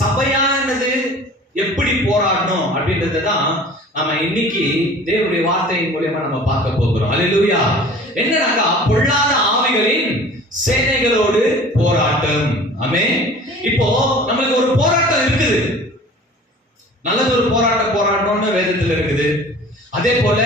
சபையானது எப்படி போராடணும் அப்படின்றதுதான் நம்ம இன்னைக்கு தேவனுடைய வார்த்தையின் மூலமா நம்ம பார்க்க போகிறோம். அல்லேலூயா. என்னன்னாக்கா பொல்லாத ஆவிகளின் சேனைகளோடு போராட்டம். ஆமென். இப்போ நம்மளுக்கு ஒரு போராட்டம் இருக்குது. நல்லது ஒரு போராட்டம் போராடணும்னு வேதத்துல இருக்குது. அதே போல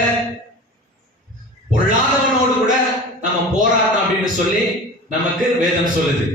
பொல்லாதவனோடு கூட நம்ம போராட்டம் அப்படின்னு சொல்லி நமக்கு வேதம் சொல்லுது.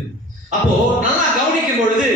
அப்போ நல்லா கவனிக்கும் பொழுது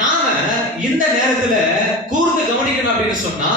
நாம இந்த நேரத்துல கூர்ந்து கவனிக்கணும் அப்படின்னு சொன்னா,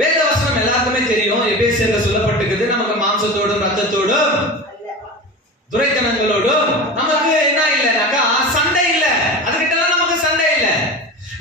வேத வசனம் எல்லாருக்குமே தெரியும். எபேசியர்ல சொல்லப்பட்டிருக்குது, நமக்கு மாம்சத்தோடும் ரத்தத்தோடும் துரைத்தனங்களோடும் நமக்கு என்ன இல்லைனாக்கா சண்டை இல்லை. அதுகிட்ட நமக்கு சண்டை இல்லை.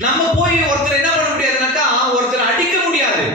நம்ம போய் ஒருத்தர் என்ன பண்ண முடியாதுனாக்கா ஒருத்தர் அடிக்க முடியாது,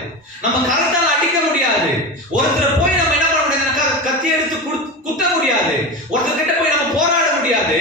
நம்ம கரத்தால் அடிக்க முடியாது. ஒருத்தர் போய் நம்ம என்ன பண்ண முடியாதுனாக்கா கத்தி எடுத்து குத்த முடியாது. ஒருத்தர் கிட்ட போய் நம்ம போராட முடியாது.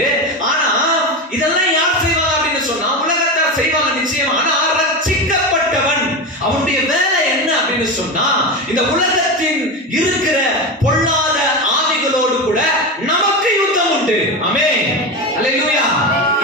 ஆனா இதெல்லாம் யார் செய்வாங்க அப்படின்னு சொன்னா உலகத்தார் செய்வாங்க நிச்சயம். ஆனா ரட்சிக்கப்பட்டவன் அவனுடைய வேலை என்ன அப்படின்னு சொன்னா இந்த உலகத்தின் இருக்கிற பொல்லாத ஆவிகளோடு கூட நமக்கு யுத்தம் உண்டு. ஆமென். அல்லேலூயா.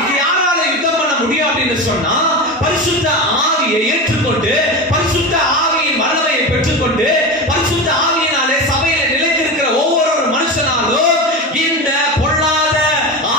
இது யாரால யுத்தம் பண்ண முடியும் அப்படின்னு சொன்னா பரிசுத்த ஆவியை ஏற்றுக்கொண்டு பரிசுத்த ஆவியின் வல்லமையை பெற்றுக்கொண்டு பரிசுத்த ஆவியினாலே சபையில நிலைத்திருக்கிற ஒவ்வொரு மனுஷனாலும் இந்த பொல்லாத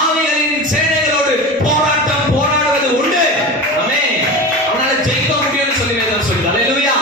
ஆவிகளின் சேனைகளோடு போராடுவது உண்டு. ஆமென். அவனால ஜெயிக்க முடியும்னு சொல்லி வேதம் சொல்லுது. அல்லேலூயா.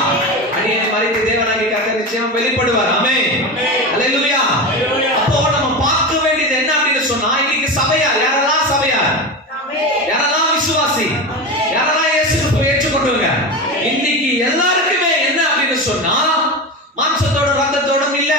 அடியேனை மறைத்து தேவனாகிய கர்த்தர் நிச்சயம் வெளிப்படுவார். ஆமென். அல்லேலூயா. அப்போ நம்ம பார்க்க வேண்டியது என்ன அப்படின்னு சொன்னா இன்னைக்கு சபையார் யாரெல்லாம் சபையார், யாரெல்லாம் விசுவாசி, யாரெல்லாம் இயேசுவை ஏற்றுக்கொண்டவங்க, இன்னைக்கு எல்லாருக்குமே என்ன அப்படின்னு சொன்னா மாம்சத்தோட ரத்தத்தோடும் இல்ல.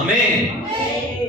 ஆமென்.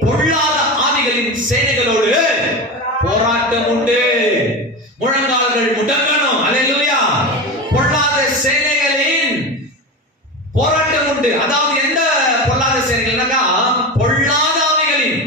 பொல்லாத ஆவிகளின் சேனைகளோடு போராட்டம் உண்டு. முழங்கால்கள் முடங்கணும். அல்லேலூயா. பொல்லாத சேனைகளின் போராட்டம் உண்டு. அதாவது எந்த பொல்லாத சேனைகள்னாக்கா பொல்லாத ஆவிகளின்.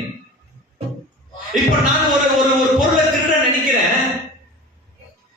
இப்போ நான் ஒரு பொருளை திருட நினைக்கிறேன்.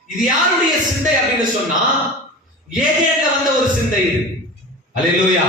இது யாருடைய சிந்தை அப்படின்னு சொன்னா ஏதேன்ல வந்த ஒரு சிந்தை இது. அல்லேலூயா.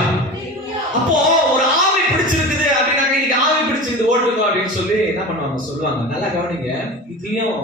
அப்போ ஒரு ஆவி பிடிச்சிருக்குது அப்படின்னா இன்னைக்கு ஆவி பிடிச்சிருக்கு ஓட்டுங்க அப்படின்னு சொல்லி என்ன பண்ணுவாங்க சொல்லுவாங்க. நல்லா கவனிங்க, இதுலயும்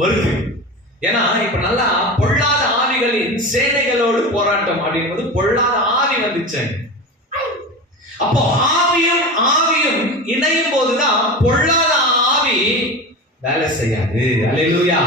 வருது. ஏன்னா இப்ப நல்லா பொல்லாத ஆவிகளின் சேனைகளோடு போராட்டம் அப்படின்றது பொல்லாத ஆவி வந்துச்சு. அப்போ ஆவியும் இணையும் போதுதான் பொல்லாத ஆவி வேலை செய்யாது. அல்லேலூயா.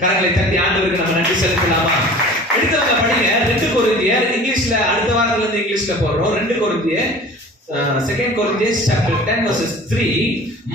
கரங்களை தட்டி ஆண்டவருக்கு நம்ம நன்றி செலுத்தலாமா? எடுத்தவங்க படிங்க 2 கொரிந்தியர். இங்கிலீஷ்ல அடுத்த வாரத்துல இருந்து இங்கிலீஷ்ல போடுறோம். 2 கொரிந்தியர் 2 Corinthians chapter 10 verses 3.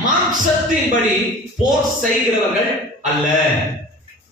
மாம்சத்தின்படி போர் செய்கிறவர்கள் அல்ல.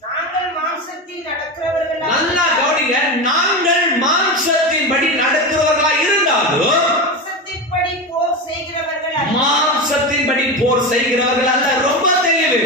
நாங்கள் மாம்சத்தில் நடக்கிறவர்கள். நல்லா கவனிங்க, நாங்கள் மாம்சத்தின்படி நடக்கிறவர்களா இருந்தாலும் மாம்சத்தின்படி போர் செய்கிறவர்கள் அல்ல. மாம்சத்தின்படி போர் செய்கிறவர்கள் அல்ல. ரொம்ப தெளிவு.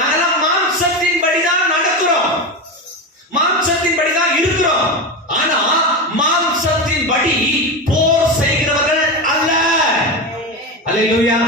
நாங்கெல்லாம் மாம்சத்தின்படி தான் நடக்கிறோம், மாம்சத்தின்படி தான் இருக்கிறோம். ஆனா மாம்சத்தின்படி போர் செய்கிறவர்கள் அல்ல. அல்லேலூயா.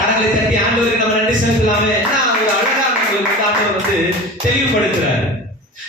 கரங்களை தட்டி ஆண்டவருக்கு நம்ம நன்றி செலுத்தலாமே. ஒரு அழகான வந்து தெளிவுபடுத்துறார்.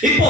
இப்போ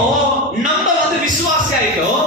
நம்ம வந்து விசுவாசி ஆயிட்டோம்,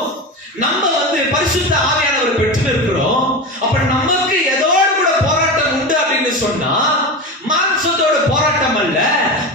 நம்ம வந்து பரிசுத்த ஆவியானவரை பெற்று இருக்கிறோம். அப்ப நமக்கு எதோடு கூட போராட்டம் உண்டு அப்படின்னு சொன்னா மாம்சத்தோட போராட்டம் அல்ல,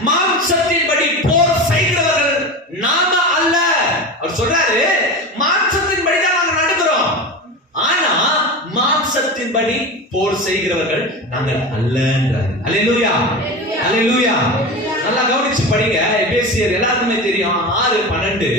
மாம்சத்தின்படி போர் செய்கிறவர்கள் நாம அல்ல. அவர் சொல்றாரு மாம்சத்தின்படி தான் நாங்க நடக்கிறோம், ஆனா மாம்சத்தின்படி போர் செய்கிறவர்கள் நாங்கள் அல்லன்றாரு. அல்லேலூயா. அல்லேலூயா. நல்லா கவனிச்சு படிங்க. எபேசியர் எல்லாருக்குமே தெரியும் 6:12.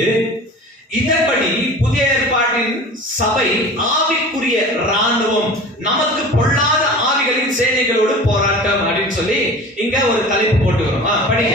இதன்படி புதிய ஏற்பாட்டின் சபை ஆவிக்குரிய ராணுவம், நமக்கு பொல்லாத ஆவிகளின் சேனைகளோடு போராட்டம் அப்படின்னு சொல்லி இங்க ஒரு தலைப்பு போட்டுக்கிறோம். படிங்க.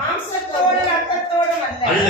மாம்சத்தோடு ரத்தத்தோடும் அல்ல,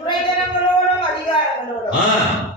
துரைத்தனங்களோடும் அதிகாரங்களோடும்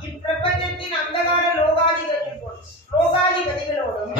இப்பிரபஞ்சத்தின் அந்தகார லோகாதிபதிகளோடும்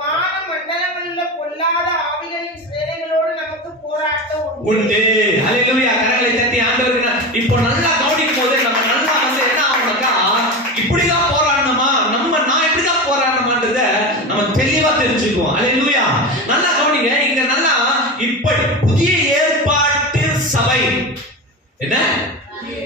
வான மண்டலங்களில் பொல்லாத ஆவிகளின் சேனைகளோடு நமக்கு போராட்டம் உண்டு. அல்லேலூயா. கரங்களை தட்டி ஆண்டவருக்கு இப்போ நல்லா கவனிக்கும் போது நம்ம நல்லா வந்து என்ன ஆகும்னாக்கா இப்படிதான் போராடணுமா, நான் இப்படிதான் போராடணுமான்றத நம்ம தெளிவா தெரிஞ்சுக்குவோம். அல்லேலூயா. நல்லா கவனிங்க. இங்க நல்லா இப்படி புதிய ஏற்பாட்டு சபை என்ன,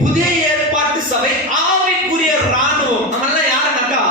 புதிய ஏற்பாட்டு சபை ஆவிக்குரிய ராணுவம். நம்ம எல்லாம் யாருனாக்கா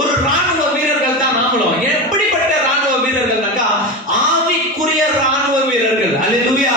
ஒரு ராணுவ வீரர்கள் தான் நாமளும். எப்படிப்பட்ட ராணுவ வீரர்கள்னாக்கா ஆவிக்குரிய ராணுவ வீரர்கள். அல்லேலூயா.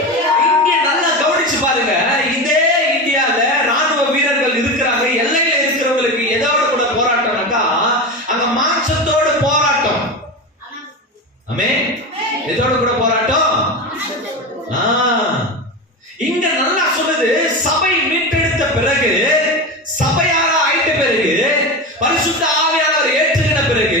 பரிசுத்த ஆவியானவர் ஏற்றுக்கிற பிறகு,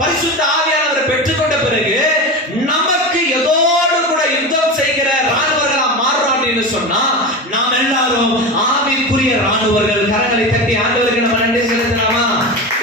பரிசுத்த ஆவியானவரை பெற்றுக்கொண்ட பிறகு நமக்கு எதோடு கூட யுத்தம் செய்கிற ராணுவர்களா மாறுறோம் அப்படின்னு சொன்னா நாம் எல்லாரும் ஆவிக்குரிய ராணுவர்கள். கரங்களை தட்டி ஆண்டவருக்கு நம்ம நன்றி செலுத்தலாமா?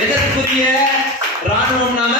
எதற்குரிய ராணுவம்? நாம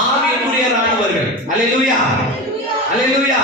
ஆவிக்குரிய ராணுவர்கள். அல்லேலூயா, அல்லேலூயா.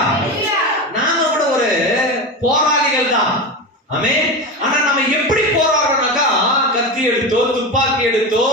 நாம கூட ஒரு போராளிகள் தான். ஆமென். ஆனா நம்ம எப்படி போராடுறோம்னாக்கா, கத்தி எடுத்தோ, துப்பாக்கி எடுத்தோ,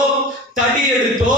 தடி எடுத்தோ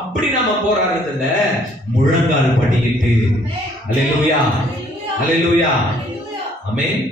அப்படி நாம போராடுறது இல்ல. முழங்கால் படியிட்டு. அல்லேலூயா, அல்லேலூயா. ஆமென்.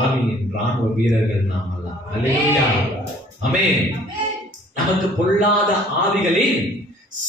ஆவியின் ராணுவ வீரர்கள் நாமெல்லாம். அல்லேலூயா, ஆமென். நமக்கு பொல்லாத ஆவிகளின்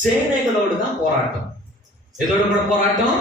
சேனைகளோடு தான் போராட்டம். எதோட கூட போராட்டம்?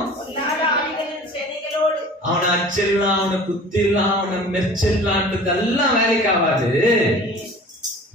அவனை அச்சிடலாம், அவனை குத்திடலாம், அவனை மெச்சிடலான்றதெல்லாம் வேலைக்கு ஆகாது.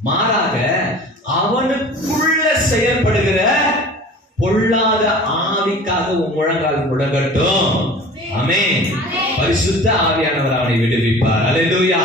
மாறாக அவனுக்குள்ள செயல்படுகிற பொல்லாத ஆவிக்காக உன் முழங்கால் முடங்கட்டும். ஆமென். பரிசுத்த ஆவியானவர் அவனை விடுவிப்பார். அல்லேலூயா.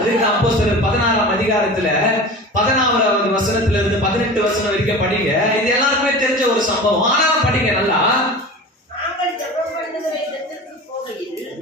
அதுக்கு அப்போஸ்தலர் 16ஆம் அதிகாரத்துல 14வது வசனத்துல இருந்து 18 வசனம் வரைக்கும் படிங்க. இது எல்லாருக்குமே தெரிஞ்ச ஒரு சம்பவம். ஆனாலும் படிங்க நல்லா.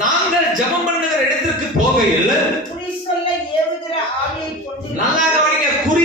நாங்கள் ஜெபம் பண்ணுகிற இடத்திற்கு போகையில் குறி சொல்ல ஏவுகிற ஆவியை கொண்டு, நல்லா கவனிங்க, குறி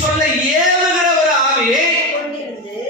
சொல்ல ஏவுகிற ஒரு ஆவியை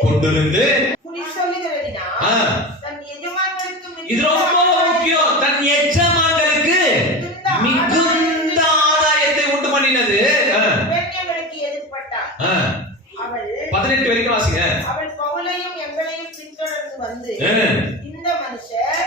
கொண்டிருந்து, குறி சொல்லுகிறதினால் தன் எஜமான்களுக்கு, இது ரொம்ப முக்கியம், தன் எஜமான்களுக்கு மிகுந்த ஆதாயத்தை உண்டு பண்ணினது. பெண்ணியவளுக்கு எதிர்ப்பட்டாள். அவள் 18 வரைக்கும் வாசிங்க. அவள் பவுலையும் எங்களையும் பின்தொடர்ந்து வந்து, இந்த மனுஷர்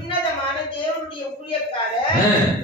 உன்னதமான தேவனுடைய ஊழியக்காரர்,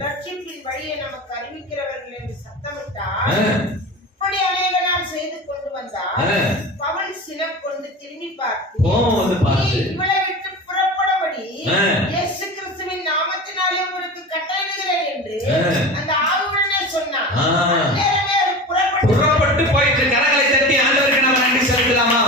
ரட்சிப்பின் வழியை நமக்கு அறிவிக்கிறவர்கள் என்று சத்தமிட்டார். இப்படி அநேக நாள் செய்து கொண்டு வந்தார். பவுல் சினம் கொண்டு திரும்பி பார்த்து, இவளை விட்டு புறப்படும்படி இயேசு கிறிஸ்துவின் நாமத்தினாலே உங்களுக்கு கட்டளையிடுகிறேன் என்று அந்த ஆவியுடனே சொன்னார். புறப்பட்டு போயிட்டு கரங்களை தட்டி ஆண்டவருக்கு நம்ம நன்றி செலுத்தலாமா?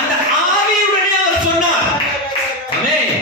அந்த ஆவியுடனே அவர் சொன்னார். ஆமென்.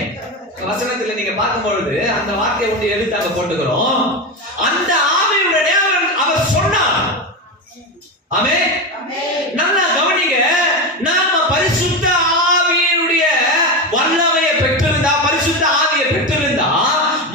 வசனத்துல நீங்க பார்க்கும்பொழுது அந்த வார்த்தையை ஒன்று எழுத்தாக போட்டுக்கிறோம். அந்த ஆவியுடனே அவர் சொன்னார். ஆமென். நல்லா கவனிங்க. நாம பரிசுத்த ஆவியினுடைய வல்லமையை பெற்றிருந்தா, பரிசுத்த ஆவியை பெற்றிருந்தா,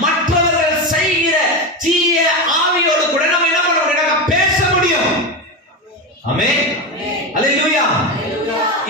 மற்றவர்கள் செய்கிற தீய ஆவியோடு கூட நம்ம என்ன பண்ண முடியும்? பேச முடியும். ஆமென். அல்லேலூயா.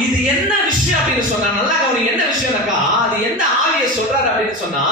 இது என்ன விஷயம் அப்படின்னு சொன்னா, நல்லா கவனிங்க. என்ன விஷயம்னாக்கா, அது என்ன ஆவியை சொல்றாரு அப்படின்னு சொன்னா,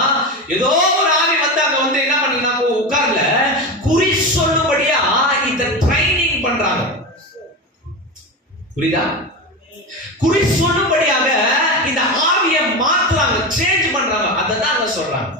ஏதோ ஒரு ஆவி வந்து அங்க வந்து என்ன பண்ணீங்கன்னா உட்கார்ல குறி சொல்லும்படியா இந்த ட்ரைனிங் பண்றாங்க. புரியுதா? குறி சொல்லும்படியாக இந்த ஆவியை மாத்துறாங்க, சேஞ்ச் பண்றாங்க. அததான் அங்க சொல்றாங்க.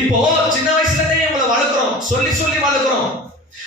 இப்போ சின்ன வயசுல இருந்தே உங்களை வளர்க்கிறோம், சொல்லி சொல்லி வளர்க்கிறோம்.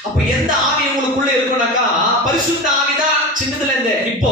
அப்ப எந்த ஆவி உங்களுக்குள்ள இருக்கும்னாக்கா, பரிசுத்த ஆவிதான் சின்னதுல இருந்து. இப்போ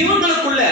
இவங்களுக்குள்ள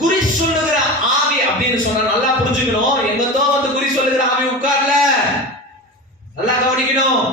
குறி சொல்லுகிற ஆவி அப்படின்னு சொன்னா நல்லா புரிஞ்சுக்கணும். எங்கதோ வந்து குறி சொல்லுகிற ஆவி உட்கார்ல, நல்லா கவனிக்கணும்.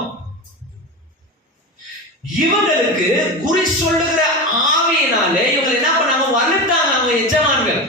இவங்களுக்கு குறி சொல்லுகிற ஆவியினாலே இவங்க என்ன பண்ணாங்க? வளர்த்தாங்க அவங்க எஜமான்கள்.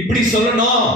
இப்படி சொல்லணும்.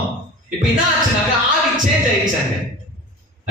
இப்ப என்ன ஆச்சுனாக்கா, ஆவி சேஞ்ச் ஆயிடுச்சாங்க.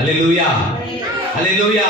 அல்லேலூயா, அல்லேலூயா.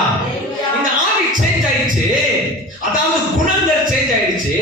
இந்த ஆவி சேஞ்ச் ஆயிடுச்சு, அதாவது குணங்கள் சேஞ்ச் ஆயிடுச்சு.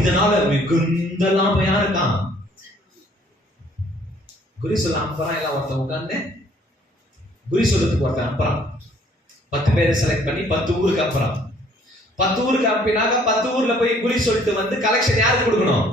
இதனால மிகுந்த லாபம் யாருக்கான்? குறி சொல்ல அப்புறம் எல்லாம் ஒருத்தன் உட்கார்ந்து குறி சொல்றதுக்கு ஒருத்தன் அப்புறம் 10 பேரை செலக்ட் பண்ணி 10 ஊருக்கு அப்புறம் 10 ஊருக்கு அப்பினாக்க 10 ஊர்ல போய் குறி சொல்லிட்டு வந்து கலெக்ஷன் யாருக்கு கொடுக்கணும்?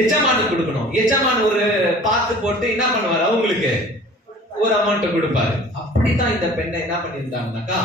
எஜமானுக்கு கொடுக்கணும். எஜமான் ஒரு பார்த்து போட்டு என்ன பண்ணுவாரு? அவங்களுக்கு ஒரு அமௌண்ட் கொடுப்பாரு. அப்படித்தான் இந்த பெண்ணை என்ன பண்ணியிருந்தாங்கன்னாக்கா,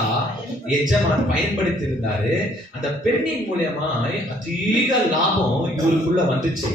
எஜமான் பயன்படுத்தி இருந்தாரு. அந்த பெண்ணின் மூலியமா அதிக லாபம் இவருக்குள்ள வந்துச்சு.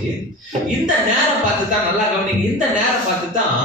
இந்த நேரம் பார்த்துதான், நல்லா கவனிங்க, இந்த நேரம் பார்த்துதான்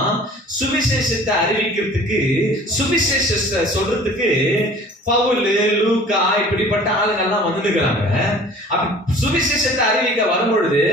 சுவிசேஷத்தை அறிவிக்கிறதுக்கு, சுவிசேஷத்தை சொல்றதுக்கு பவுல், லூக்கா இப்படிப்பட்ட ஆளுங்க எல்லாம் வந்துருக்கிறாங்க. அப்படி சுவிசேஷத்தை அறிவிக்க வரும்பொழுது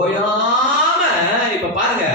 ஓயாம இப்ப பாருங்க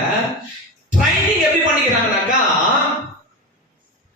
ட்ரைனிங் எப்படி பண்ணிக்கிறாங்கனாக்கா,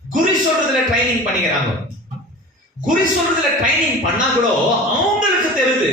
குறி சொல்றதுல ட்ரைனிங் பண்ணிக்கிறாங்க. குறி சொல்றதுல ட்ரைனிங் பண்ணாங்களோ அவங்களுக்கு தெரியுது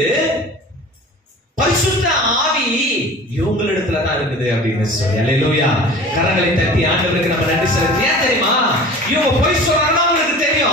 பரிசுத்த ஆவி இவங்களிடத்துல தான் இருக்குது அப்படின்னு சொல்லி. அல்லேலூயா. கரங்களை தட்டி ஆண்டவருக்கு நம்ம நன்றி செலுத்தி. ஏன் தெரியுமா? இவங்க பொய் சொல்றாங்கன்னா அவங்களுக்கு தெரியும்.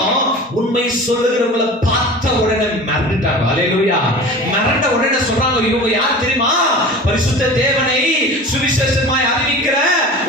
உண்மை சொல்லுகிறவங்களை பார்த்த உடனே மிரண்டுட்டாங்க. அல்லேலூயா. மிரண்ட உடனே சொல்றாங்க, இவங்க யார் தெரியுமா? பரிசுத்த தேவனை சுவிசேஷமாய் அறிவிக்கிற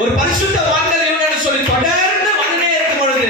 ஒரு பரிசுத்தவான்கள் இவங்கன்னு சொல்லி தொடர்ந்து வந்துட்டே இருக்கும் பொழுது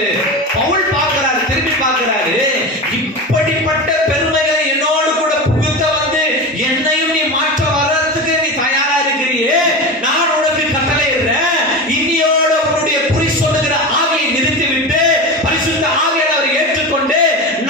பவுல் பார்க்கிறாரு, திரும்பி பார்க்கிறாரு, இப்படிப்பட்ட பெருமைகளை என்னோடு கூட புகுத்த வந்து என்னையும் நீ மாற்ற வர்றதுக்கு நீ தயாரா இருக்கிறியே, நான் உனக்கு கட்டளையிடுறேன், இன்னியோட உன்னுடைய குறி சொல்லுகிற ஆவியை நிறுத்திவிட்டு பரிசுத்த ஆவியானவரை ஏற்றுக்கொண்டு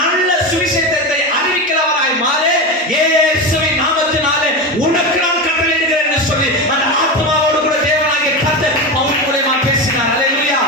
நல்ல சுவிசேஷத்தை அறிவிக்கிறவராய் மாறு, இயேசுவின் நாமத்தினாலே உனக்கு நான் கட்டளையிடுகிறேன் என்று சொல்லி அந்த ஆத்மாவோடு கூட தேவனாகிய கர்த்தர் பவுல் மூலமா பேசினார். அல்லேலூயா.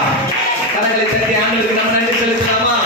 கரங்களை தட்டி ஆண்டவருக்கு நாம் நன்றி செலுத்தலாமா?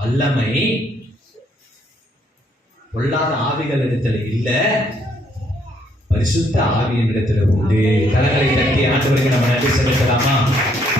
வல்லமை பொல்லாத ஆவிகள் இடத்துல இல்ல, பரிசுத்த ஆவியின் இடத்துல உண்டு. கரங்களை தட்டி ஆண்டவருக்கு நம்ம நன்றி செலுத்தலாமா?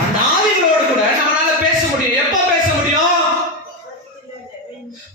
அந்த ஆவிகளோடு கூட நம்மளால பேச முடியும். எப்ப பேச முடியும்?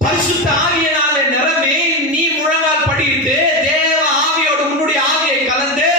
பரிசுத்த ஆவியினால நிரம்பி நீ முழங்கால் படியிட்டு தேவ ஆவியோடு உன்னுடைய ஆவியை கலந்து,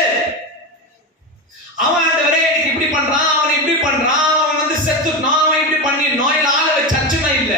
அவன் ஆண்டவரே எனக்கு இப்படி பண்றான், அவன் இப்படி பண்றான், அவன் வந்து செத்துட்டான், அவன் இப்படி பண்ணி நோயில ஆள வச்சு அச்சுமை இல்ல,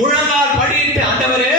முழங்கால் படியிட்டு ஆண்டவரே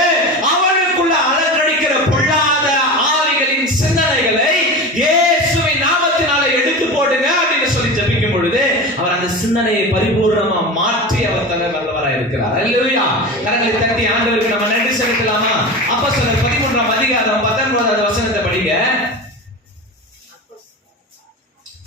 அவனுக்குள்ள அலங்கடிக்கிற பொல்லாத ஆவிகளின் சிந்தனைகளை இயேசுவின் நாமத்தினால எடுத்து போடுங்க அப்படின்னு சொல்லி ஜெபிக்கும் பொழுது அவர் அந்த சிந்தனையை பரிபூர்ணமா மாற்றி அவர் தன்னை வல்லவராய் இருக்கிறார். அல்லேலூயா. கரங்களை தட்டி ஆண்டவருக்கு நம்ம நன்றி செலுத்தலாமா? அப்போஸ்தலர் 13ஆம் அதிகாரம் 19வது வசனத்தை படிங்க.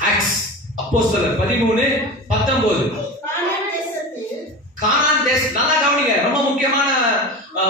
ஆக்ட்ஸ் அப்போஸ்தலர் 13:19. கானான் தேசம், நல்லா கவனிங்க, ரொம்ப முக்கியமான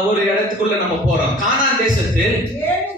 ஒரு இடத்துக்குள்ள நம்ம போறோம். கானான் தேசத்தில் 7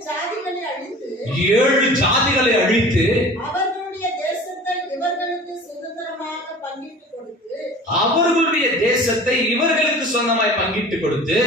ஜாதிகளை அழித்து அவர்களுடைய தேசத்தை இவர்களுக்கு சுதந்திரமாக பங்கிட்டு கொடுத்து, அவர்களுடைய தேசத்தை இவர்களுக்கு சொந்தமாய் பங்கிட்டு கொடுத்து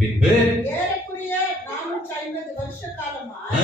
பின்பு ஏறக்குறைய 450 வருஷ காலமாய்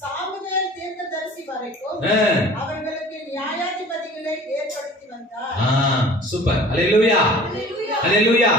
சாமுவேல் தீர்க்கதரிசி வரைக்கும் அவர்களுக்கு நியாயாதிபதிகளை ஏற்படுத்தி வந்தார். சூப்பர். அல்லேலூயா. அல்லேலூயா.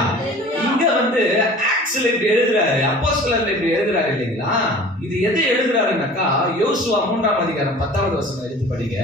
இங்க வந்து ஆக்ட்ஸ்ல இப்படி எழுதுறாரு, அப்போஸ்தலர்ல இப்படி எழுதுறாரு இல்லைங்களா? இது எதை எழுதுறாருன்னாக்கா யோசுவா 3ஆம் அதிகாரம் 10வது வசனம் எடுத்து படிங்க.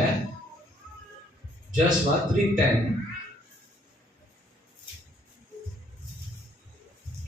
யோசுவா 3:10.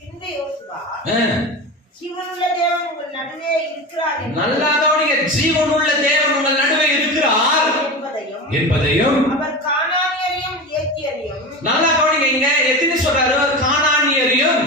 பின்பு யோசுவா ஜீவனுள்ள தேவன் உங்கள் நடுவே இருக்கிறார், நல்லா கவனிங்க, ஜீவனுள்ள தேவன் உங்கள் நடுவே இருக்கிறார் என்பதையும் அவர் கானானியரையும் ஏத்தியரையும், நல்லா கவனிங்க, இங்க எத்தனை சொல்றாரு? கானானியரையும்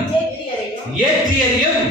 ஏத்தியரையும்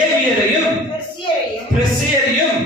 ஏவியரையும் பெர்சியரையும்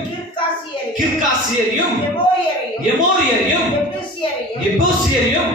கிர்காசியரையும் எமோரியரையும் எபூசியரையும்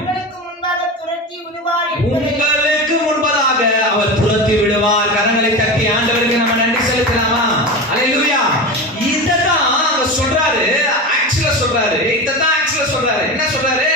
உங்களுக்கு முன்பதாக அவர் துரத்தி விடுவார். கரங்களை தட்டி ஆண்டவருக்கு நம்ம நன்றி செலுத்தலாமா? அல்லேலூயா. இததான் அங்க சொல்றாரு, ஆக்சுவலா சொல்றாரு, இததான் ஆக்சுவலா சொல்றாரு. என்ன சொல்றாரு?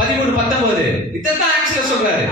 13:19. இததான் ஆக்சுவலா சொல்றாரு.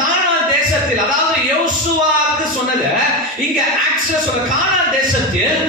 கானான் தேசத்தில், அதாவது யோசுவாக்கு சொன்னது இங்க ஆக்சுவலா சொல்ற. கானான் தேசத்தில்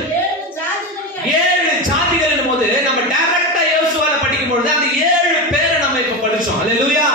7 ஜாதிகள் போது நம்ம டைரக்டா யோசுவால படிக்கும் பொழுது அந்த 7 பேரை நம்ம இப்ப படிச்சோம். அல்லேலூயா.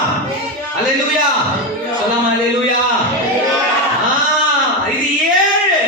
அல்லேலூயா. சொல்லாம அல்லேலூயா. இது 7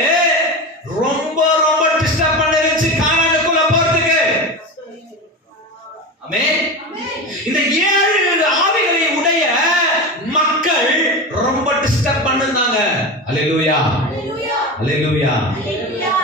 ரொம்ப ரொம்ப டிஸ்டர்ப் பண்ணிருச்சு கானானுக்குள்ள போறதுக்கு. ஆமென். இந்த 7 ஆவிகளை உடைய மக்கள் ரொம்ப டிஸ்டர்ப் பண்ணிருந்தாங்க. அல்லேலூயா. அல்லேலூயா.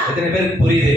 எத்தனை பேருக்கு புரியுது?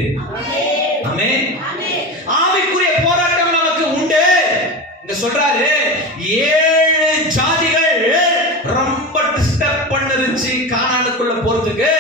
ஆமென். ஆவிக்குரிய போராட்டம் நமக்கு உண்டு. இங்க சொல்றாரு 7 ஜாதிகள் ரொம்ப டிஸ்டர்ப் பண்ணிருச்சு கானானுக்குள்ள போறதுக்கு.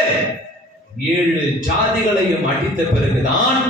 7 ஜாதிகளையும் அடித்த பிறகுதான்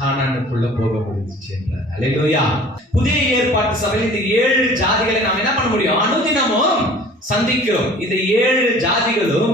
கானானுக்குள்ள போக முடிஞ்சிச்சு என்றார். அல்லேலூயா. புதிய ஏற்பாட்டு சபையில் இந்த 7 ஜாதிகளை நாம் என்ன பண்ண முடியும்? அனுதினமும் சந்திக்கிறோம். இந்த 7 ஜாதிகளும்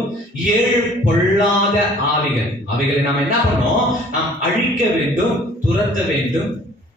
7 பொல்லாத ஆவிகள். அவைகளை நாம் என்ன பண்ணோம்? நாம் அழிக்க வேண்டும், துரத்த வேண்டும்,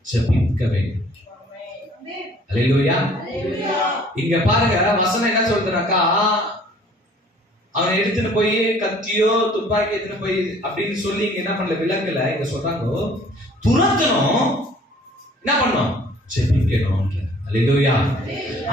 ஜெபிக்க வேண்டும். அல்லேலூயா. இங்க பாருங்க, வசனம் என்ன சொல்றதுனாக்கா, அவனை எடுத்துட்டு போய் கத்தியோ துப்பாக்கி எடுத்துட்டு போய் அப்படின்னு சொல்லி இங்க என்ன பண்ணல, விளக்கல. இங்க சொல்றாங்க துரத்தணும், என்ன பண்ணணும்? ஜெபிக்கணும். அல்லேலூயா.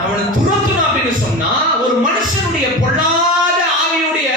அவனை துரத்தணும் அப்படின்னு சொன்னா, ஒரு மனுஷனுடைய பொல்லாத ஆவியுடைய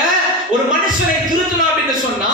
ஒரு மனுஷனை திருத்தணும் அப்படின்னு சொன்னா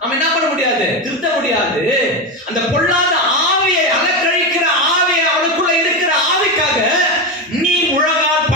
நம்ம என்ன பண்ண முடியாது? திருத்த முடியாது. அந்த பொல்லாத ஆவியை அலக்கழிக்கிற ஆவியை, அவனுக்குள்ள இருக்கிற ஆவிக்காக நீ முழங்கால்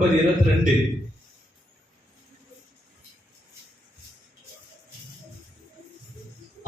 9:22.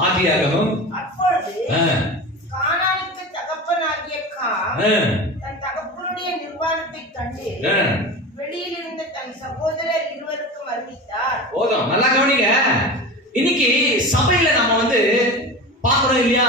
ஆதியாகமம். அப்பொழுது கானானுக்கு தகப்பனாகிய காம் தன் தகப்பனுடைய நிர்வாணத்தை கண்டு வெளியில் இருந்த தன் சகோதரர் இருவருக்கும் அறிவித்தார். போதும், நல்லா கவனிங்க. இன்னைக்கு சபையில நம்ம பாக்குறோம் இல்லையா,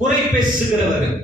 குறை பேசுகிறவர்கள்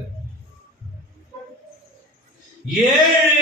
7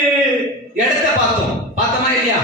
இடத்தை பார்த்தோமா இல்லையா?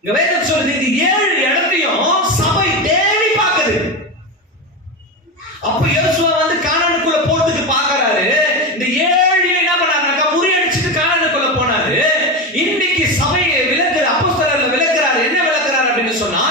இங்க வேதம் சொல்லுது, இந்த 7 இடத்தையும் சபை தேடி பார்க்குது. அப்ப யோசுவா கானானுக்குள்ள போறதுக்கு பார்க்கறாரு. இந்த 7 என்ன பண்ணாருனாக்கா முறியடிச்சிட்டு கானானுக்குள்ள போனாரு. இன்னைக்கு சபையை விளக்குற அப்போஸ்தலர்ல விளக்குறாரு. என்ன விளக்குறாரு அப்படின்னு சொன்னா,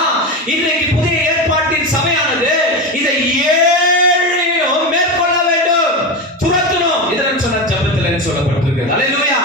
இன்னைக்கு புதிய ஏற்பாட்டின் சபையானது இந்த 7ஐயும் மேற்கொள்ள வேண்டும், துரத்தணும். இதெல்லாம் சொன்ன ஜெபத்துல சொல்லப்பட்டிருக்கு. அல்லேலூயா.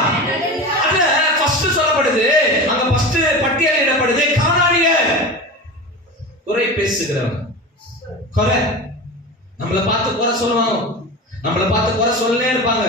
அதுல ஃபர்ஸ்ட் சொல்லப்படுது, அங்க ஃபர்ஸ்ட் பட்டியலிடப்படுது கானானியர், குறை பேசுகிறவங்க. குறை நம்மளை பார்த்து குறை சொல்லுவாங்க, நம்மளை பார்த்து குறை சொல்லலே இருப்பாங்க.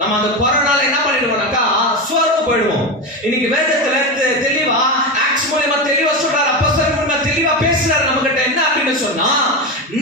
நம்ம அந்த குறைனால என்ன பண்ணிடுவோம்னாக்கா சோர்ந்து போயிடுவோம். இன்னைக்கு வேதத்துல தெளிவா ஆக்ட்ஸ் மூலமா தெளிவா சொல்றாரு, அப்போஸ்தலர் மூலமா தெளிவா பேசுறாரு நம்ம கிட்ட. என்ன அப்படின்னு சொன்னா,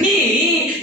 நீ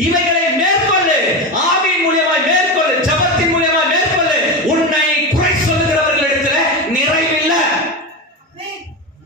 இவைகளை மேற்கொள்ளு, ஆவியின் மூலமா மேற்கொள்ளு, ஜெபத்தின் மூலமா மேற்கொள்ளு. உன்னை குறை சொல்லுகிறவர்களிடத்துல நிறைவில்லை.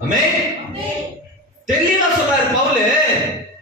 ஆமென். தெளிவா சொல்றாரு பவுல்.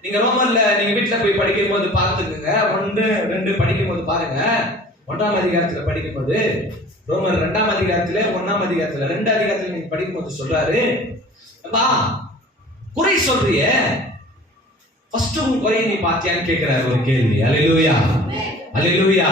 நீங்க ரோமர்ல நீங்க வீட்டுல போய் படிக்கும் போது பார்த்துக்குங்க, 1, 2 படிக்கும் போது பாருங்க. 1ஆம் அதிகாரத்துல படிக்கும் போது, ரோமர் 2ஆம் அதிகாரத்துல 1ஆம் அதிகாரத்துல 2 அதிகாரத்துல நீங்க படிக்கும் போது சொல்றாரு, அப்பா குறை சொல்றிய, ஃபர்ஸ்ட் உன் குறையை நீ பாத்தியான்னு கேட்கிறாரு ஒரு கேள்வி. அல்லேலூயா, அல்லேலூயா.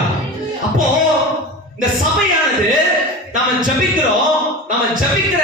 அப்போ இந்த சபையானது நாம ஜெபிக்கிறோம், நாம ஜெபிக்கிற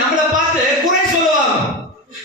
நம்மளை பார்த்து குறை சொல்லுவாங்க.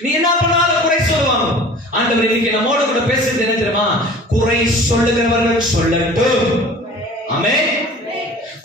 நீ என்ன பண்ணாலும் குறை சொல்லுவாங்க. ஆண்டவர் இன்னைக்கு நம்மோடு கூட பேசுறது என்ன தெரியுமா? குறை சொல்லுகிறவர்கள் சொல்லட்டும். ஆமென்.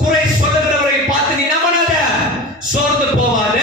குறை சொல்லுகிறவரை பார்த்து நீ என்ன பண்ணாத, சோர்ந்து போவாத.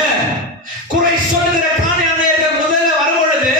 குறை சொல்லுகிற கானானியர்கள் முதல்ல வரும்பொழுது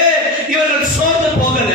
இவர்கள் சோர்ந்து போகல,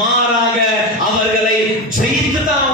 மாறாக அவர்களை ஜெயித்து தான்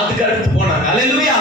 அதுக்கு அடுத்து போனாங்க. அல்லேலூயா.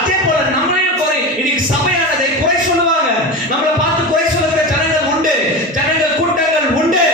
அதே போல நம்மளையும் குறை, இன்னைக்கு சபையானதை குறை சொல்லுவாங்க. நம்மளை பார்த்து குறை சொல்லுகிற ஜனங்கள் உண்டு, ஜனங்கள் கூட்டங்கள் உண்டு.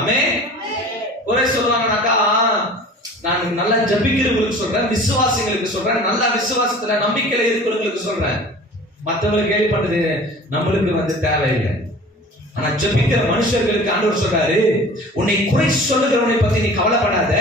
ஆமென். குறை சொல்லுவாங்கனாக்கா, நான் நல்லா ஜெபிக்கிறவங்களுக்கு சொல்றேன், விசுவாசிகளுக்கு சொல்றேன், நல்லா விசுவாசத்துல நம்பிக்கையில இருக்கிறவங்களுக்கு சொல்றேன். மற்றவங்களுக்கு கேள்விப்பட்டது நம்மளுக்கு தேவையில்லை. ஆனா ஜெபிக்கிற மனுஷர்களுக்கு ஆண்டவர் சொல்றாரு, உன்னை குறை சொல்லுகிறவனை பத்தி நீ கவலைப்படாத,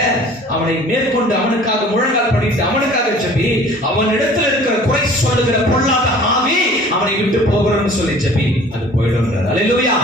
அவனை மேற்கொண்டு அவனுக்காக முழங்கால் படித்து அவனுக்காக ஜெபி. அவன் இடத்துல இருக்கிற குறை சொல்லுகிற பொல்லாத ஆவி அவனை விட்டு போகிறோம்னு சொல்லி ஜெபி, அது போயிடும். அல்லேலூயா.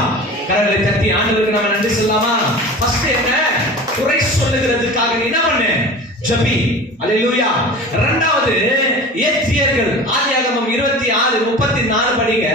கரங்களை தட்டி ஆண்டவருக்கு நாம நன்றி சொல்லலாமா? ஃபர்ஸ்ட் என்ன, குறை சொல்லுகிறதுக்காக நீ என்ன பண்ணு, ஜெபி. அல்லேலூயா. இரண்டாவது, ஏத்தியர்கள். ஆதியாகமம் 26:34 படிங்க.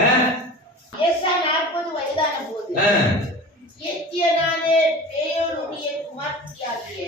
ஏசா 40 வயதான போது ஏத்தியனான பேயோனுடைய குமார்த்தியாகிய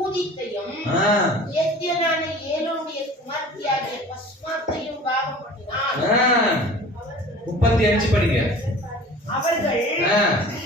ஊதித்தையும் ஏத்தியனான ஏலோனுடைய குமார்த்தியாகிய பஸ்மாத்தையும் பாகம் பண்ணினான். 35 படிங்க. அவர்கள்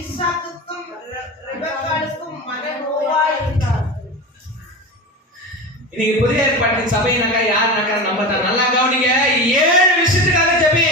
ஈசாக்குக்கும் ரெபெக்காளுக்கும் மனநோயாய் இருந்தார்கள். இன்னைக்கு புதிய ஏற்பாட்டின் சபையினாக்கா யாருனாக்கா நம்ம தான். நல்லா கவனிங்க. 7 விஷயத்துக்காக ஜெபி,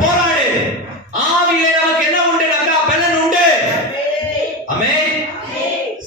போராடு. ஆவியிலே நமக்கு என்ன உண்டுனாக்கா பலன் உண்டு. ஆமென்.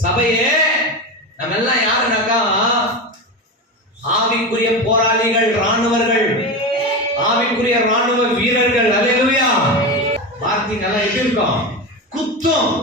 சபையே நம்ம எல்லாம் யாருனாக்கா ஆவிக்குரிய போராளிகள், ராணுவர்கள், ஆவிக்குரிய ராணுவ வீரர்கள். அல்லேலூயா. பார்த்தீங்களா எப்படி இருக்கும்? குத்தும்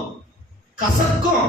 கசக்கும்.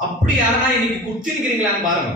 அப்படி யாரா இன்னைக்கு குத்திருக்கிறீங்களான்னு பாருங்க.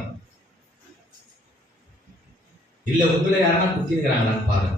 இல்ல உங்களை யாரா குத்திருக்கிறாங்களான்னு பாருங்க.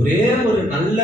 ஒரே ஒரு நல்ல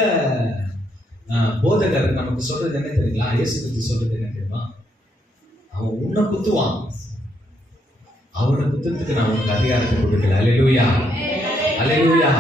போதகர் நமக்கு சொல்றது என்ன தெரியுங்களா? இயேசு கிறிஸ்து சொல்றது என்ன தெரியுமா? அவன் உன்னை குத்துவான், அவனை குத்துறதுக்கு நான் உனக்கு அதிகாரத்தை கொடுக்கல. அல்லேலூயா, அல்லேலூயா.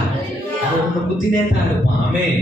அவன் உன்னை குத்தினே தான் இருப்பான். ஆமென்.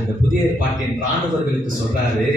அந்த புதிய ஏற்பாட்டின் ராணுவர்களுக்கு சொல்றாரு,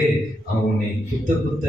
அவன் உன்னை குத்த குத்த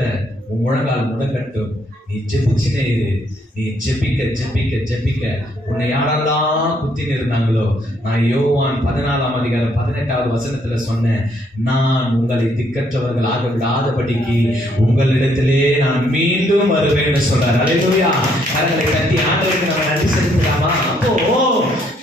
உன் முழங்கால் முடங்கட்டும், நீ ஜெபிச்சுனே இரு. நீ ஜெபிக்க ஜெபிக்க ஜெபிக்க உன்னை யாரெல்லாம் குத்தின்னு இருந்தாங்களோ, நான் யோவான் 14ஆம் அதிகாரம் 18வது வசனத்துல சொன்னேன், நான் உங்களை திக்கற்றவர்கள் ஆக விடாதபடிக்கு உங்களிடத்திலே நான் மீண்டும் வருவேன்னு சொல்றாரு. அல்லேலூயா. கரங்களை கட்டி ஆண்டவருக்கு நம்ம நன்றி செலுத்தலாமா? அப்போ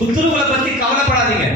குத்துருவங்களை பத்தி கவலைப்படாதீங்க.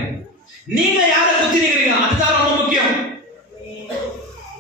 நீங்க யார குத்தி நிக்கிறீங்க, அதுதான் ரொம்ப முக்கியம்.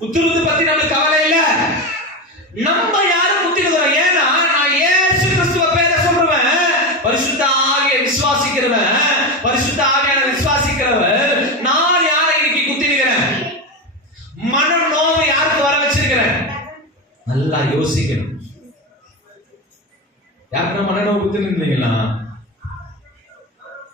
குத்துறது பத்தி நமக்கு கவலை இல்ல, நம்ம யார குத்தி நிக்கிறோம். ஏன்னா நான் இயேசு கிறிஸ்துவ பேரை சொல்றவன், பரிசுத்த ஆவியை விசுவாசிக்கிறவன், பரிசுத்த ஆவியான விசுவாசிக்கிறவன், நான் யாரை இன்னைக்கு குத்தி நிக்கிறேன், மன நோவு யாருக்கு வர வச்சிருக்கிறேன், நல்லா யோசிக்கணும். யாருன்னா மன நோவு குத்தி நின்றீங்களா,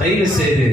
தயவு செய்து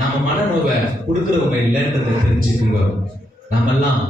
நாம மனநோவை கொடுக்கிறவங்க இல்லைன்றதை தெரிஞ்சுக்குங்க. நாமெல்லாம்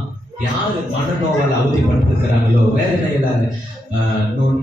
யாரு மனநோவால் அவதிப்பட்டிருக்கிறாங்களோ, வேதனையில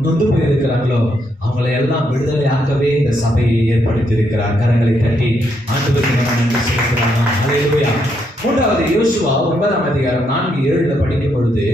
நொந்து போயிருக்கிறாங்களோ, அவங்களை எல்லாம் விடுதலை ஆக்கவே இந்த சபையை ஏற்படுத்தி இருக்கிறார். கரங்களை தட்டி ஆண்டவருக்கு நாம் நன்றி செலுத்துறாங்க. ஹல்லேலூயா. 3வது யோசுவா 9ஆம் அதிகாரம் 4:7 படிக்கும் பொழுது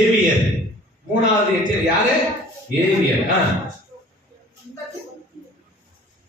ஏவியர், 3வது யாரு, ஏவியர்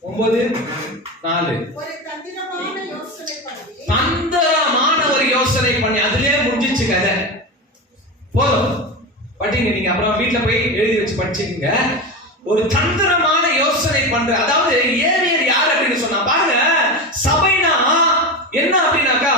9:4 தந்திரமான ஒரு யோசனை பண்ணி, அதுலயே முடிஞ்சிச்சு கதை. போதும் படிங்க, நீங்க அப்புறம் வீட்டுல போய் எழுதி வச்சு படிச்சுக்கீங்க. ஒரு தந்திரமான யோசனை பண்ற, அதாவது ஏவியர் யார் அப்படின்னு சொன்னா பாருங்க, சபைனா என்ன அப்படின்னாக்கா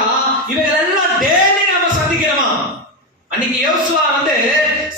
இவங்க எல்லாம் டெய்லி நாம சந்திக்கிறோமா. அன்னைக்கு யோசுவா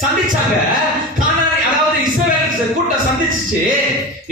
சந்திச்சாங்க, கானானி அதாவது இஸ்ரவேல் கூட்டம் சந்திச்சிச்சு,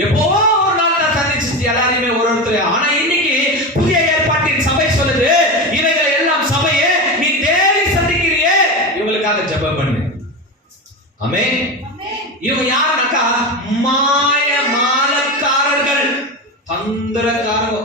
எப்போ ஒரு நாள் தான் சந்திச்சிச்சு எல்லாரையுமே ஒருத்தர். ஆனா இன்னைக்கு புதிய ஏற்பாட்டின் சபை சொல்லுது, இவங்களை எல்லாம் சபையே நீ டெய்லி சந்திக்கிறியே, இவங்களுக்காக ஜெபம் பண்ணு. ஆமென். இவங்க யாருனாக்கா மாய மாலக்காரர்கள், தந்திரக்காரங்க.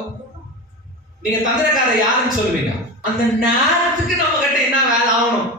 நீங்க தந்திரக்காரர் யாருன்னு சொல்லுவீங்க? அந்த நேரத்துக்கு நம்ம கிட்ட என்ன வேலை ஆகணும்,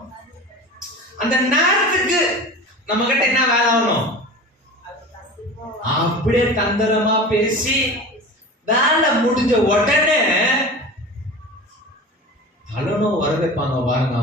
அந்த நேரத்துக்கு நம்ம கிட்ட என்ன வேலை ஆகணும், அப்படியே தந்திரமா பேசி வேலை முடிஞ்ச உடனே தலனும் வர வைப்பாங்க பாருங்க.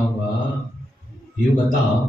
இவங்க தான்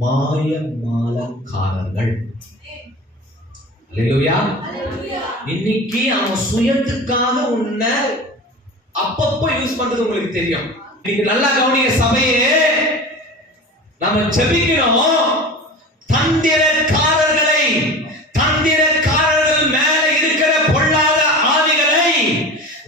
மாய மாலக்காரர்கள். அல்லேலூயா. இன்னைக்கு அவன் சுயத்துக்காக உன்னை அப்பப்போ யூஸ் பண்றது உங்களுக்கு தெரியும். இன்னைக்கு நல்லா கவனிங்க சபையே, நம்ம ஜெபிக்கிறோம், தந்திரக்காரர்களை, தந்திரக்காரர்கள் மேல இருக்கிற பொல்லாத ஆவிகளை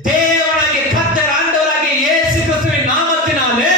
தேவனாகிய கர்த்தர் ஆண்டவராகிய இயேசு கிறிஸ்துவின் நாமத்தினாலே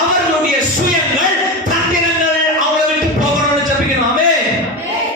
அவர்களுடைய சுயங்கள், தந்திரங்கள் அவங்களை விட்டு போகணும்னு ஜெபிக்கிறோம். ஆமென்.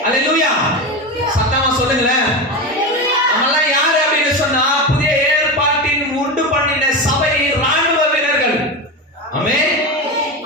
அல்லேலூயா. சத்தமா சொல்லுங்களேன். நம்மெல்லாம் யாரு அப்படின்னு சொன்னா புதிய ஏற்பாட்டின் உண்டு பண்ணின சபை ராணுவ வீரர்கள். ஆமென்.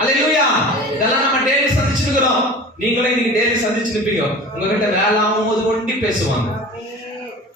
அல்லேலூயா. இதெல்லாம் நம்ம டெய்லி சந்திச்சிருக்கிறோம். நீங்களே நீங்க டெய்லி சந்திச்சிருப்பீங்க. உங்ககிட்ட வேலை ஆகும்போது ஒண்டி பேசுவாங்க.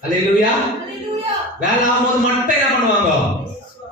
அல்லேலூயா. வேலை ஆகும்போது மட்டும் என்ன பண்ணுவாங்க,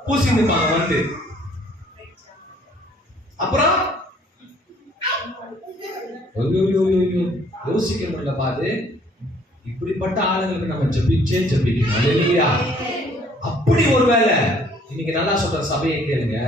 பூசி நிற்பாங்க வந்து. அப்புறம் யோசிக்க முடியல பாது, இப்படிப்பட்ட ஆளுங்களுக்கு நம்ம ஜெபிக்கணும். அல்லேலூயா. அப்படி ஒரு வேலை இன்னைக்கு நல்லா சொல்ற சபையை கேளுங்க,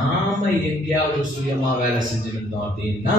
நாம எங்கேயாவது சுயமா வேலை செஞ்சிருந்தோம் அப்படின்னா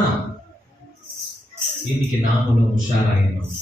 இன்னைக்கு நாமளும் உஷாராயிடணும்.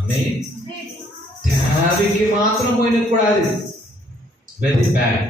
ஆமென். தேவைக்கு மாத்திரம் போயிட கூடாது. வெரி பேட்,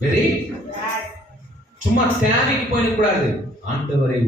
வெரி சும்மா தேவைக்கு போயிட கூடாது. ஆண்டவரை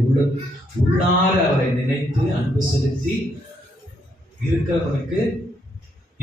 உள்ளார அவரை நினைத்து அன்பு செலுத்தி இருக்கிறவனுக்கு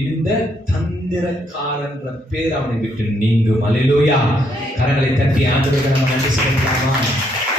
இந்த தந்திரக்காரன்ற பேர் அவனை விட்டு நீங்கும். அல்லேலூயா. கரங்களை தட்டி ஆண்டவருக்கு நம்ம நன்றி செலுத்தலாமா?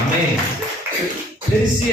ஆமென். பெரிய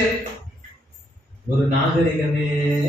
ஒரு நாகரிகமே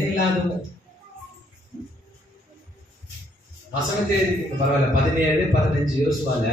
இல்லாதவங்க வசனத்தை எழுதிங்க பரவாயில்ல, 17-15 யோசுவால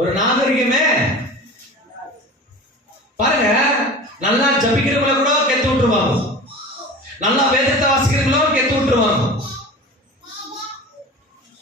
ஒரு நாகரிகமே பாருங்க. நல்லா ஜபிக்கிறவங்கள கூட கெத்து விட்டுருவாங்க, நல்லா வேதத்தை வாசிக்கிறவங்களும் கெத்து விட்டுருவாங்க.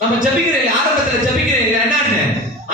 நம்ம ஜபிக்கிறீங்க, ஆரம்பத்துல ஜபிக்கிறீங்க என்னன்னு,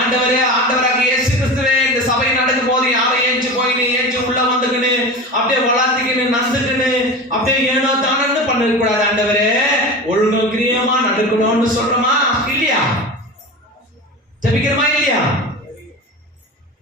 ஆண்டவரே ஆண்டவராக இயேசு கிறிஸ்துவே, இந்த சபை நடக்கும் போது யாரும் ஏஞ்சு போயின்னு ஏஞ்சு உள்ள வந்துக்குன்னு அப்படியே வளர்த்துக்கின்னு நந்துக்குன்னு அப்படியே ஏனோ தானன்னு பண்ண கூடாது. ஆண்டவரே ஒழுங்கு கிரியமா நடக்கணும்னு சொல்றோமா இல்லையா? ஜபிக்கிறோமா இல்லையா?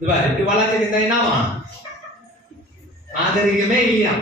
இப்படி வளர்த்துக்கிட்டா என்னவா? நாகரிகமே இல்லையா?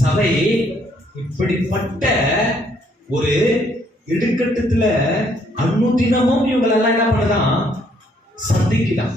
சபை இப்படிப்பட்ட ஒரு இடுக்கட்டத்துல அனுதினமும் இவங்களெல்லாம் என்ன பண்ணுதான், சந்திக்குதான்.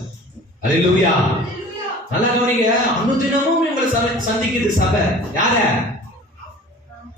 அல்லேலூயா. நல்லா கவனிங்க, அனுதினமும் இவங்களை சந்திக்குது சபை. யார?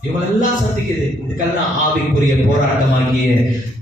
இவங்களெல்லாம் சந்திக்குது. இதுக்கெல்லாம் ஆவிக்குரிய போராட்டமாகிய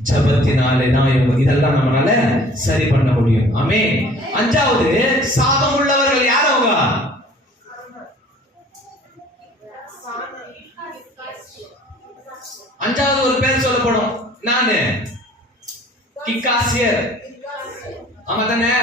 ஜபத்தினாலே தான் இதெல்லாம் நம்மளால சரி பண்ண முடியும். ஆமென். அஞ்சாவது, சாபம் உள்ளவர்கள் யார் அவங்க? அஞ்சாவது ஒரு பேர் சொல்லப்படும். நானு கிர்காசியர். ஆமா தானே?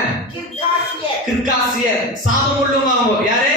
கிர்காசியர். சாபம் உள்ளவங்க அவங்க. யாரு?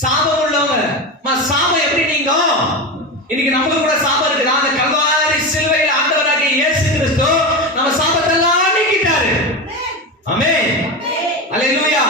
சாபம் உள்ளவங்க. சாபம் எப்படி நீங்கும்? இன்னைக்கு நமக்கு கூட சாபம் இருக்குது. அந்த கல்வாரி சிலுவையில் ஆண்டவராகிய இயேசு கிறிஸ்து நம்ம சாபத்தெல்லாம் நீக்கிட்டாரு. ஆமென். அல்லேலூயா.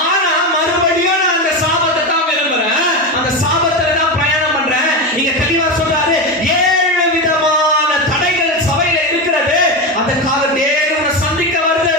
ஆனா மறுபடியும் நான் அந்த சாபத்தை தான் விரும்புறேன், அந்த சாபத்துல தான் பிரயாணம் பண்றேன். இங்க தெளிவா சொல்றாரு, 7 விதமான தடைகள் சபையில இருக்கிறது. அந்த காலம் தேவனை சந்திக்க வருது.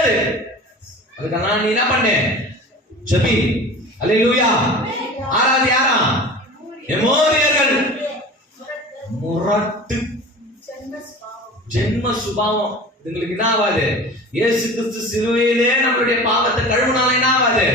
அதுக்கெல்லாம் நீ என்ன பண்ணு? ஜெபி. அல்லேலூயா. ஆறாவது யாரா? எமோரியர்கள். முரட்டு ஜென்ம சுபாவம். உங்களுக்கு என்ன ஆகாது? இயேசு கிறிஸ்து சிலுவையிலே நம்மளுடைய பாவத்தை கழுவுனால என்ன ஆகாது?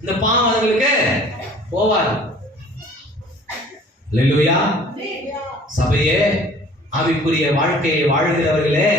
இந்த பாவம் அதுங்களுக்கு போவாது. அல்லேலூயா. சபையே, ஆவிக்குரிய வாழ்க்கையை வாழ்கிறவர்களே,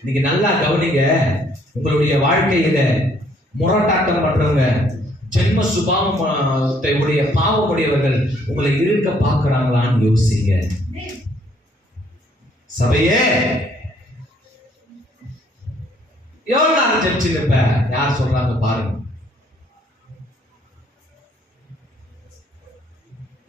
இன்னைக்கு நல்லா கவனிங்க. உங்களுடைய வாழ்க்கையில முரட்டாட்டம் பண்றவங்க, ஜென்ம சுபாவத்தை உடைய பாவமுடையவர்கள் உங்களை இருக்க பார்க்கறாங்களான்னு யோசிங்க. சபையே, எவ்வளவு நாள் ஜெபிச்சு நிற்ப? யார் சொல்றாங்க பாருங்க.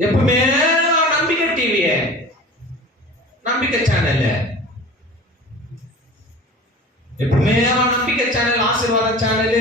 எப்பவுமே நம்பிக்கை டிவிய, நம்பிக்கை சேனல், எப்பவுமே நம்பிக்கை சேனல், ஆசீர்வாத சேனல்,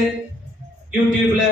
யூடியூப்ல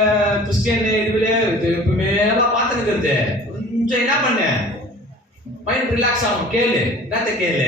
கிறிஸ்டியன் இதுல எப்பவுமே பார்த்து நிக்கிறது. கொஞ்சம் என்ன பண்ண, மைண்ட் ரிலாக்ஸ் ஆகும். கேளு, என்னத்த கேளு,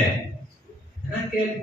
என்ன கேளு.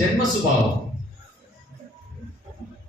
ஜென்ம சுபாவம்.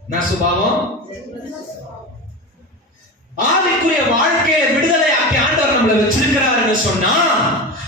என்ன சுபாவம்? ஆவிக்குரிய வாழ்க்கையை விடுதலை ஆக்கி ஆண்டவர் நம்மளை வச்சிருக்கிறாருன்னு சொன்னா,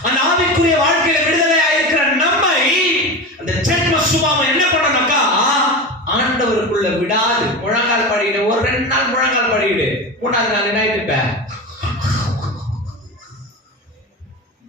அந்த ஆவிக்குரிய வாழ்க்கையில விடுதலை ஆயிருக்கிற நம்மை அந்த ஜென்ம சுபாவம் என்ன பண்ணணும்னாக்கா, ஆண்டவருக்குள்ள விடாது. முழங்கால் படிக்கிடு, ஒரு 2 நாள் முழங்கால் படிக்கிடு, 3ஆவது நாள் என்ன ஆயிட்டு,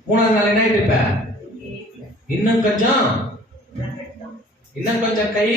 3ஆவது நாள் என்ன ஆயிட்டு, இன்னும் கொஞ்சம் கை.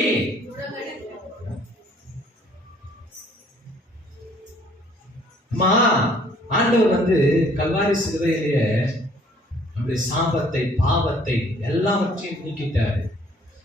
அம்மா, ஆண்டவர் கல்வாரி சிலுவையிலேயே நம்முடைய சாபத்தை, பாவத்தை எல்லாவற்றையும் நீக்கிட்டாரு.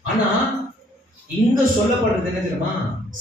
ஆனா இங்க சொல்லப்படுறது என்ன தெரியுமா?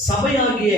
சபையாகிய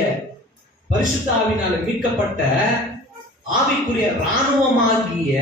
பரிசுத்த ஆவியினால மீட்கப்பட்ட ஆவிக்குரிய இராணுவமாகிய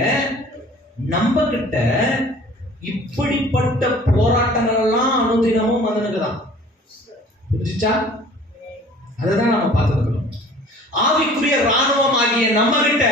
நம்ம கிட்ட இப்படிப்பட்ட போராட்டங்கள் எல்லாம் அனுதினமும் வந்துனுக்குதான். புரிஞ்சுச்சா? அதுதான் நம்ம பார்த்துக்கணும். ஆவிக்குரிய இராணுவம் ஆகிய நம்ம கிட்ட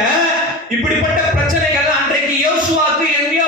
இப்படிப்பட்ட பிரச்சனைகள் அன்றைக்கு யோசுவாக்கு எங்கேயோ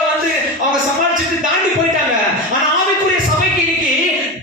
அவங்க சமாளிச்சுட்டு தாண்டி போயிட்டாங்க. ஆனா ஆவிக்குரிய சபைக்கு இன்னைக்கு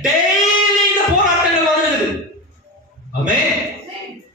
டெய்லி இந்த போராட்டங்கள் வந்துருக்குது. ஆமென்.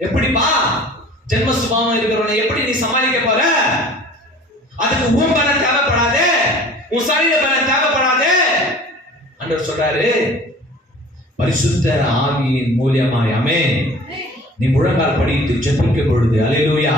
எப்படிப்பா? ஜென்ம சுபாவம் இருக்கிறவனை எப்படி நீ சமாளிக்க போற? அதுக்கு உன் பலம் தேவைப்படாது, உன் சரீர பலம் தேவைப்படாது. ஆண்டவர் சொல்றாரு, பரிசுத்த ஆவியின் மூலமாய். ஆமென். நீ முழங்கால் படித்து ஜெபிக்க பொழுது, அல்லேலூயா,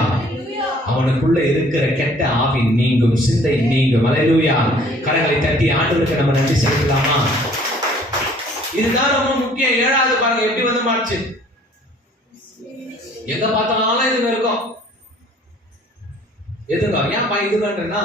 அவனுக்குள்ள இருக்கிற கெட்ட ஆவி நீங்கும், சிந்தை நீங்கும். அல்லேலூயா. கரங்களை தட்டி ஆண்டவருக்கு நம்ம நன்றி செலுத்தலாமா? இதுதான் ரொம்ப முக்கியம். 7வது பாருங்க எப்படி மாறுச்சு. எங்க பார்த்தாலும் இதுங்க இருக்கும். எதுங்க? ஏன் இதுங்கன்றா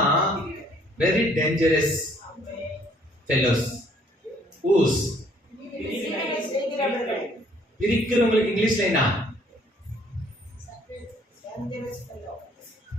வெரி டேஞ்சரஸ் ஃபெல்லோஸ். ஊஸ் இருக்கிறவங்களுக்கு இங்கிலீஷ்ல என்ன?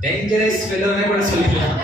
டேஞ்சரஸ் ஃபெல்லோனே கூட சொல்லிக்கலாம்.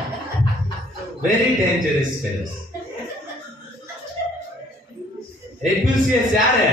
Very dangerous fellows. எபியூசியஸ் யாரு?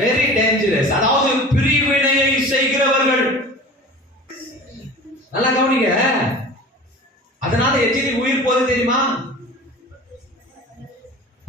Very dangerous. அதாவது பிரிவினையை செய்கிறவர்கள். நல்லா கவனிங்க. அதனால எத்தனை உயிர் போது தெரியுமா?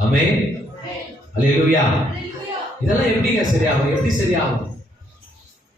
ஆமென். அல்லேலூயா. இதெல்லாம் எப்படிங்க சரியாகும்? எப்படி சரியாகும்?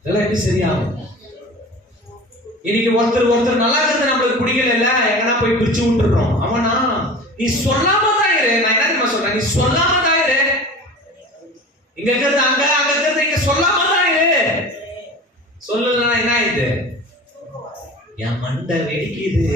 இதெல்லாம் எப்படி சரியாகும்? இன்னைக்கு ஒருத்தர் நல்லா இருந்து நம்மளுக்கு பிடிக்கல, எங்கன்னா போய் பிரிச்சு விட்டுறோம். அவனா நீ சொல்லாம தான் இரு. நான் என்ன தெரியுமா சொல்றேன்? நீ சொல்லாம தான் இரு. இங்க இருக்கிறது அங்க, அங்க இருக்கிறது இங்க, சொல்லாம தான் இரு. சொல்லலன்னா என்ன ஆயிடுது? என் மண்டை வெடிக்குது,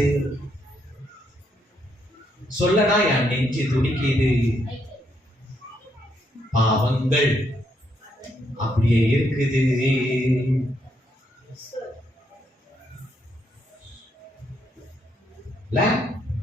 சொல்லனா என் நெஞ்சு துடிக்குது. பாவங்கள் அப்படியே இருக்குது.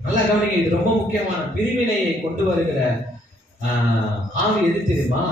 நல்லா கவனிங்க, இது ரொம்ப முக்கியமான பிரிவினையை கொண்டு வருகிற ஆவி எது தெரியுமா?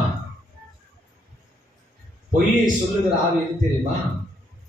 பொய்யை சொல்லுகிற ஆவி எது தெரியுமா?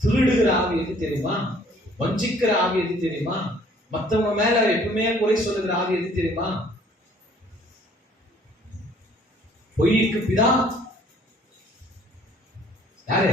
திருடுகிற ஆவி எது தெரியுமா? வஞ்சிக்கிற ஆவி எது தெரியுமா? மத்தவங்க மேல எப்பவுமே குறை சொல்லுகிற ஆவி எது தெரியுமா? பொய்க்கு பிதா யாரு?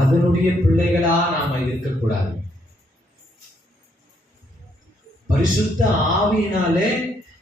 அதனுடைய பிள்ளைகளா நாம இருக்கக்கூடாது. பரிசுத்த ஆவியினாலே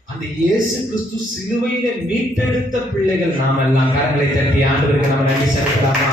அந்த இயேசு கிறிஸ்து சிலுவையில மீட்டெடுத்த பிள்ளைகள் நாம எல்லாம். கரங்களை தட்டி ஆண்டவருக்கு நாம நன்றி செலுத்தலாமா?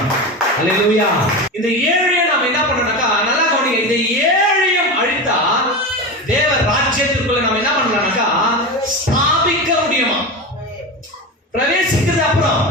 அல்லேலூயா. இந்த ஏழையை நாம என்ன பண்ணணும்னாக்கா, நல்லா கவனிங்க, இந்த ஏழையும் அழித்தா தேவ ராஜ்யத்திற்குள்ள நாம என்ன பண்ணலாம்னாக்கா ஸ்தாபிக்க முடியுமா? பிரவேசிக்கிறது அப்புறம்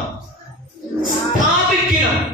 ஸ்தாபிக்கணும்.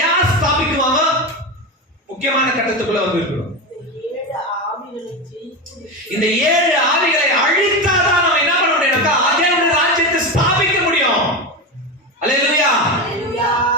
யார் ஸ்தாபிக்குவாங்க? முக்கியமான கட்டத்துக்குள்ள வந்து இருக்கணும். இந்த 7 ஆவிகளை அழித்தாதான் நம்ம என்ன பண்ண முடியும்னாக்கா தேவனுடைய ராஜ்யத்தை ஸ்தாபிக்க முடியும். அல்லேலூயா.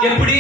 எப்படி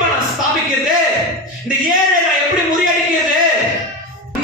நான் ஸ்தாபிக்கிறது? இந்த 7 நான் எப்படி முறியடிக்கிறது?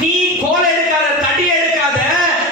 நீ கோலை எடுக்காத, தடி எடுக்காத,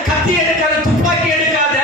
கத்தி எடுக்காத, துப்பாக்கி எடுக்காத.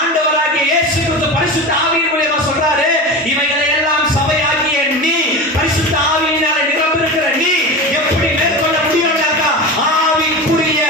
ஆண்டவராகிய இயேசு கிறிஸ்து பரிசுத்த ஆவியின் மூலமா சொல்றாரு, இவைகளை எல்லாம் சபையாகிய நீ பரிசுத்த ஆவியினால நிரம்பியிருக்கிற நீ எப்படி மேற்கொள்ள முடியும்னாக்கா ஆவிக்குரிய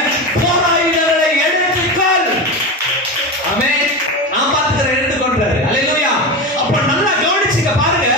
போராயுதங்களை எடுத்துக்கொள். ஆமென். நான் பார்த்துக்கிறேன், எடுத்துக்கொள்றாரு. அல்லேலூயா. அப்ப நல்லா கவனிச்சுக்க பாருங்க,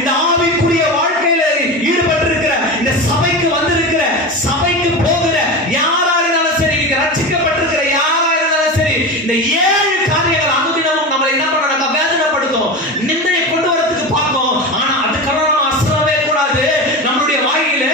இந்த ஆவிக்குரிய வாழ்க்கையில ஈடுபட்டிருக்கிற, இந்த சபைக்கு வந்திருக்கிற, சபைக்கு போகிற யாரா இருந்தாலும் சரி, ரட்சிக்கப்பட்டிருக்கிற யாரா இருந்தாலும் சரி, இந்த 7 காரியங்கள் அனுதினமும் நம்மளை என்ன பண்ணணும்னா வேதனைப்படுத்தும், நிந்தையை கொண்டு வரதுக்கு பார்க்கும். ஆனா அதுக்காக நம்ம அசரவே கூடாது. நம்மளுடைய வாயில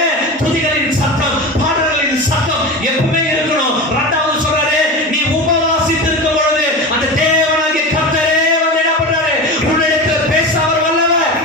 துதிகளின் சத்தம், பாடல்களின் சத்தம் எப்பவுமே இருக்கணும். 2வது சொல்றாரு, நீ உபவாசித்து இருக்கும் பொழுது அந்த தேவனாகிய கர்த்தரே வந்து என்ன பண்றாரு? உன்னிடத்தில் பேச அவர் வல்லவர்.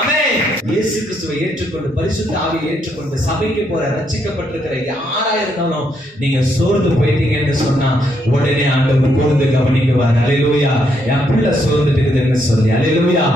ஆமென். இயேசு கிறிஸ்துவை ஏற்றுக்கொண்டு பரிசுத்த ஆவியை ஏற்றுக்கொண்டு சபைக்கு போற ரட்சிக்கப்பட்டிருக்கிற யாரா இருந்தாலும் நீங்க சோர்ந்து போயிட்டீங்கன்னு சொன்னா உடனே ஆண்டவர் கூர்ந்து கவனிக்குவார். அல்லேலூயா. என் பிள்ளை சோர்ந்துட்டு இருக்குதுன்னு சொல்லி, அல்லேலூயா,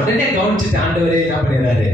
உடனே கவனிச்சுட்டு ஆண்டவரே என்ன பண்ணிடுறாரு?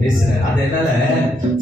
பேசுறாரு. அதனால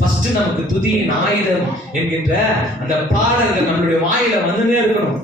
ஃபர்ஸ்ட் நமக்கு துதியின் ஆயுதம் என்கின்ற அந்த பாடல்கள் நம்மளுடைய வாயில வந்துட்டே இருக்கணும்.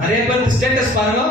நிறைய பேருக்கு ஸ்டேட்டஸ் பாருங்க,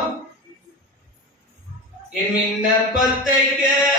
என் விண்ணப்பத்தை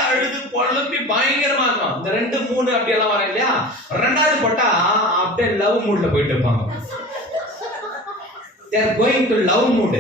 அழுது பொழுப்பி பயங்கரமா இருக்கும். இந்த 2, 3 அப்படி எல்லாம் வர இல்லையா? 2வது போட்டா அப்படியே லவ் மூட்ல போயிட்டு இருப்பாங்க. they are going to love mood.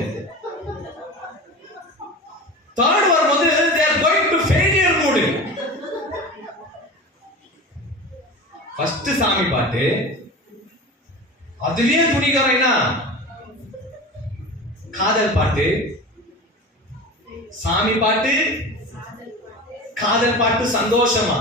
3rd வரும்போது they are going to failure mood. First சாமி பாட்டு, அதுலயே துணிகரேனா காதல் பாட்டு, சாமி பாட்டு, காதல் பாட்டு சந்தோஷமா,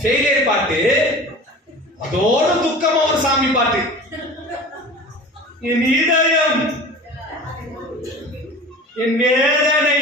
ஃபெயிலியர் பாட்டு அதோட துக்கமா ஒரு சாமி பாட்டு. என் இதயம், என் வேதனை.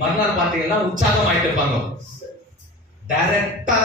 மறுநாள் பாத்தீங்கன்னா உற்சாகம் ஆயிட்டு இருப்பாங்க. டைரக்டா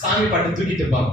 சாமி பாட்டு தூக்கிட்டு இருப்பாங்க.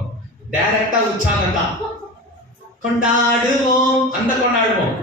டைரக்டா உற்சாகம் தான். கொண்டாடுவோம், அந்த கொண்டாடுவோம்,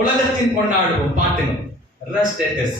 உலகத்தின் கொண்டாடுவோம் பாட்டுங்க ஸ்டேட்டஸ்.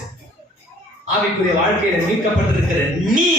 ஆவிக்குரிய வாழ்க்கையில மீட்கப்பட்டிருக்கிற நீ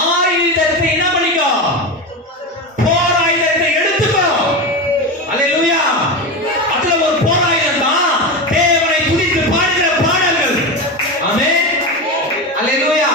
ஆயுதத்தை என்ன பண்ணிக்கோ? போர் ஆயுதத்தை எடுத்துக்கோ. அல்லேலூயா. அதுல ஒரு போர் ஆயுதம் தான் தேவனை துதித்து பாடுகிற பாடல்கள். ஆமென். அல்லேலூயா.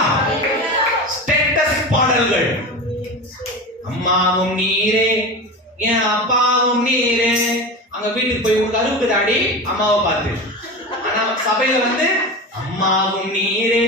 ஸ்டேட்டஸ் பாடல்கள். அம்மாவும் நீரே, என் அப்பாவும் நீரே. அங்க வீட்டுக்கு போய் உங்களுக்கு அறுக்குதாடி அம்மாவை பார்த்து. ஆனா சபையில வந்து அம்மாவும் நீரே,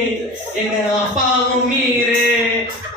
எங்க அப்பாவும் நீரே.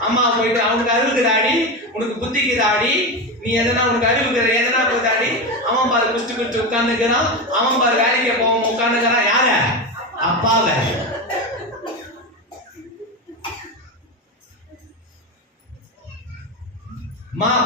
அம்மா போயிட்டு அவனுக்கு அறுக்குதாடி, உனக்கு புத்திக்குதாடி, நீ எதனா உனக்கு அறிவுக்கிற எதனா போதாடி. அவன் பாரு குஷ்டு குஷ்டு உட்கார்ந்துக்கிறான், அவன் பாரு வேலைக்கு போவான் உட்கார்ந்துக்கிறான். யார? அப்பாவ.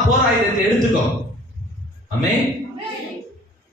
போர் ஆயுதத்தை எடுத்துக்கோ. ஆமென்.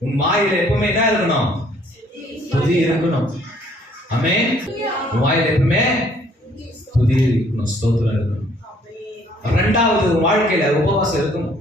உன் வாயில எப்பவுமே என்ன இருக்கணும்? துதி இருக்கணும். ஆமென். வாயில எப்பவுமே துதி இருக்கணும், ஸ்தோத்திரம் இருக்கணும். ரெண்டாவது, வாழ்க்கையில உபவாசம் இருக்கணும்.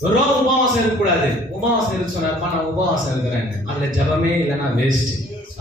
வெறும் உபவாசம் இருக்கக்கூடாது. உபவாசம் இருக்கு சொன்னாப்பா நான் உபவாசம் இருக்கிறேன், அதுல ஜபமே இல்லைன்னா வேஸ்ட்.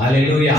அல்லேலூயா.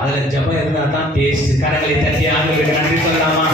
அதுல ஜபம் இருந்தா தான் டேஸ்ட். கரங்களை தட்டி ஆண்டவருக்கு நன்றி சொல்லலாமா?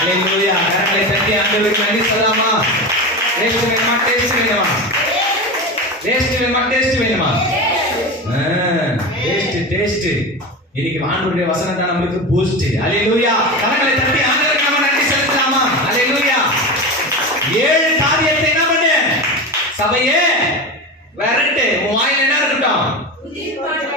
அல்லேலூயா. கரங்களை தட்டி ஆண்டவருக்கு நன்றி சொல்லலாமா? டேஸ்ட் வேணுமா? டேஸ்ட் வேணுமா? டேஸ்ட் வேணுமா? டேஸ்ட் வேணுமா? டேஸ்ட். இன்னைக்கு ஆண்டவருடைய வசனம் தான் நமக்கு பூஸ்ட். அல்லேலூயா. கரங்களை தட்டி ஆண்டவருக்கு நாம நன்றி செலுத்தலாமா? அல்லேலூயா. 7 காரியத்தை என்ன பண்ணு? சபையே விரட்டு. உன் வாயில என்ன இருக்கட்டும்?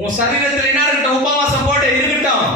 உன் சரீரத்தில் என்ன இருக்கட்டும்? உபவாசம் போட்டு இருக்கட்டும்.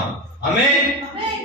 ஆமென்.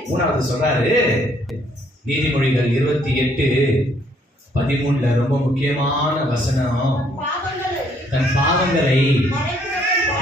மூணாவது சொல்றாரு, நீதிமொழிகள் 28:13 ரொம்ப முக்கியமான வசனம். தன் பாவங்களை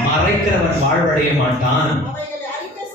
மறைக்கிறவன் வாழ்வடைய மாட்டான்,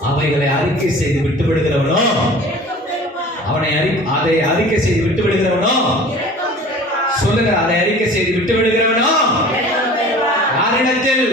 அவைகளை அறிக்கை செய்து விட்டு விடுகிறவனோ அதை அறிக்கை செய்து விட்டு விடுகிறவனோ சொல்லுங்க, அதை அறிக்கை செய்து விட்டு விடுகிறவனோ யாரிடத்தில்?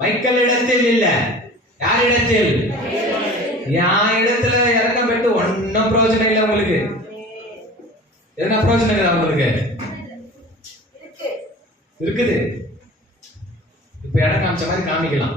மைக்கேலிடத்தில் இல்ல. யாரிடத்தில்? என் இடத்துல இறக்கம் பெற்று ஒன்னும் பிரயோஜனம் இல்லை உங்களுக்கு. என்ன பிரயோஜனம் இல்லை உங்களுக்கு? இருக்குது. இப்ப இடம் காமிச்ச மாதிரி காமிக்கலாம்,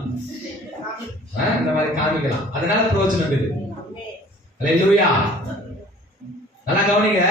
இந்த மாதிரி காமிக்கலாம், அதனால பிரயோஜனம் இருக்குது. அல்லேலூயா. நல்லா கவனிங்க.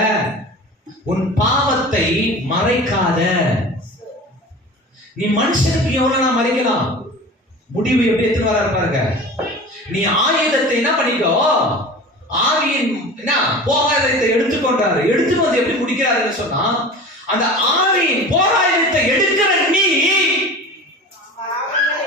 உன் பாவத்தை மறைக்காத. நீ மனுஷனுக்கு எவ்வளவு நான் மறைக்கலாம், முடிவு எப்படி எடுத்து வர பாருங்க. நீ ஆயுதத்தை என்ன பண்ணிக்கோ, ஆவியின் என்ன போராயுதத்தை எடுத்துக்கொண்டாரு. எடுத்துக்கொண்டு எப்படி முடிக்கிறாருன்னு சொன்னா, அந்த ஆவியின் போராயுதத்தை எடுக்கிற நீ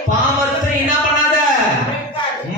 பாவத்தை என்ன பண்ணாத,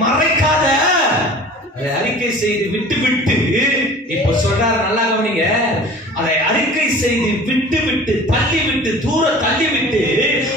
மறைக்காத, அதை அறிக்கை செய்து விட்டு விட்டு. இப்ப சொல்றாரு, நல்லா கவனிங்க. அதை அறிக்கை செய்து விட்டு விட்டு, தள்ளி விட்டு, தூரம் தள்ளி விட்டு,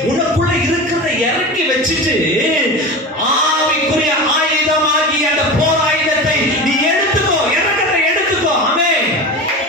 உனக்குள்ள இருக்கிறத இறக்கி வச்சுட்டு ஆவிக்குரிய ஆயுதமாகி அந்த போர் ஆயுதத்தை நீ எடுத்துக்கோ, இறக்கத்தை எடுத்துக்கோ. ஆமென்.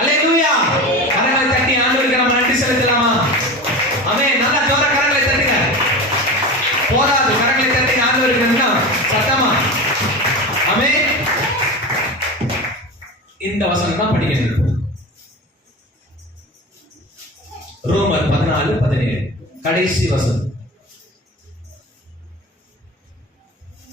அல்லேலூயா. கரங்களை தட்டி ஆண்டவருக்கு நம்ம நன்றி செலுத்தலாமா? ஆமென். நல்லா ஜோர கரங்களை தட்டுங்க. போதாது, கரங்களை தட்டி ஆண்டவருக்கு சத்தமா. ஆமென். இந்த வசனம் தான் படிக்கணும். ரோமர் 14:17 கடைசி வசனம்.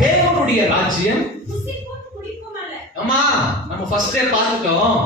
தேவனுடைய ராஜ்யம் ஆமா, நம்ம ஃபர்ஸ்டே பார்த்துட்டோம்.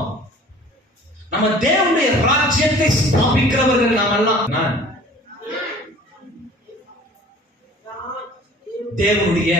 நம்ம தேவனுடைய ராஜ்யத்தை ஸ்தாபிக்கிறவர்கள் நாமெல்லாம். தேவனுடைய,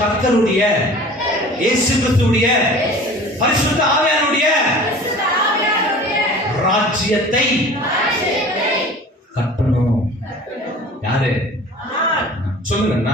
கர்த்தருடைய, இயேசு கிறிஸ்துவுடைய, பரிசுத்த ஆவியானுடைய ராஜ்யத்தை கட்டணும். யாரு சொல்லுங்க.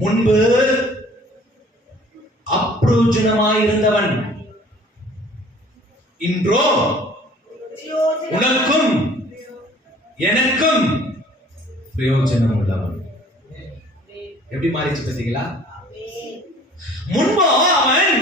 முன்பு அப்பிரயோஜனமாயிருந்தவன் இன்றோ உனக்கும் எனக்கும் பிரயோஜனம் உள்ளவன். எப்படி மாறிச்சு பார்த்தீங்களா? முன்போ அவன்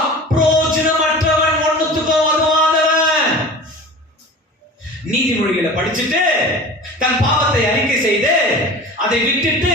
அப்பிரயோஜனமற்றவன், ஒண்ணுத்துக்கோ உதவாதவன். நீதிமொழிகளை படிச்சுட்டு தன் பாவத்தை அறிக்கை செய்து அதை விட்டுட்டு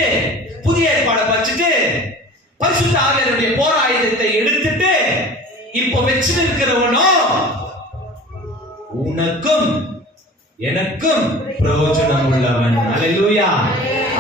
புதிய ஏற்பாடை படிச்சுட்டு பரிசுத்த ஆவியானுடைய போர் ஆயுதத்தை எடுத்துட்டு இப்போ வச்சு இருக்கிறவனோ உனக்கும் எனக்கும் பிரயோஜனம் உள்ளவன். அல்லேலூயா.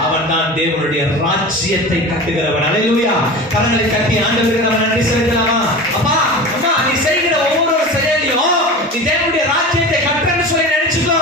அவன் தான் தேவனுடைய ராஜ்யத்தை கட்டுகிறவன். அல்லேலூயா. கரங்களை கட்டி ஆண்டவருக்கு நம்ம நன்றி செலுத்தலாமா? அப்பா அம்மா, நீ செய்கிற ஒவ்வொரு செயலையும் நீ தேவனுடைய ராஜ்யத்தை கட்டுறன்னு சொல்லி நினைச்சுக்கோ.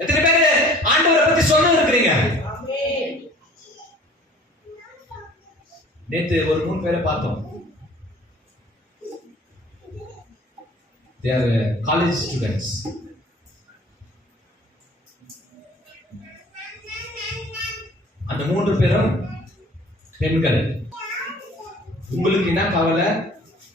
எத்தனை பேர் ஆண்டவரை பத்தி சொல்ல இருக்கிறீங்க? நேத்து ஒரு 3 பேரை பார்த்தோம். They are college students. அந்த 3 பேரும் பெண்கள். உங்களுக்கு என்ன கவலை,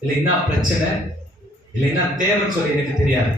இல்லை என்ன பிரச்சனை, இல்லை என்ன தேவைன்னு சொல்லி எனக்கு தெரியாது.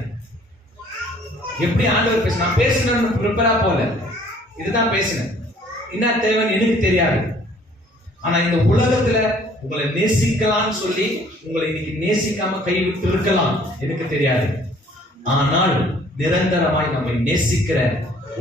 எப்படி ஆண்டவர் பேச, நான் பேசணும்னு ப்ரிப்பரா போல, இதுதான் பேசினேன். என்ன தேவைன்னு எனக்கு தெரியாது. ஆனா இந்த உலகத்துல உங்களை நேசிக்கலாம்னு சொல்லி உங்களை இன்னைக்கு நேசிக்காம கைவிட்டு இருக்கலாம், எனக்கு தெரியாது. ஆனால் நிரந்தரமாய் நம்மை நேசிக்கிற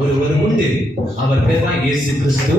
ஒருவர் உண்டு. அவர் பேர் தான் Yesu Kristu.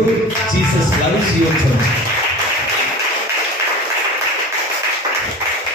Jesus loves you.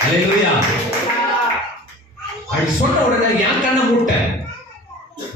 Hallelujah. அப்படி சொன்ன உடனே என் கண்ணை மூட்டேன்.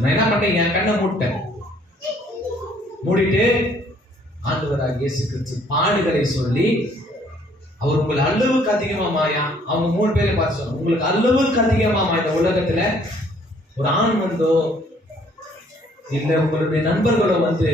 நான் என்ன பண்ணேன்? என் கண்ணை மூடிட்டு ஆண்டவராக இயேசு கிறிஸ்து பாடுகளை சொல்லி, அவர் உங்களை அளவுக்கு அதிகமா மாயா, அவங்க 3 பேரை பார்த்து சொன்னாங்க, உங்களுக்கு அளவுக்கு அதிகமா இந்த உலகத்துல ஒரு ஆண் வந்தோ இல்ல உங்களுடைய நண்பர்களோ வந்து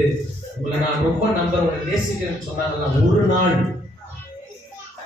உங்களை நான் ரொம்ப நம்பர் உங்களை நேசிக்கிறேன்னு சொன்னாங்கன்னா ஒரு நாள்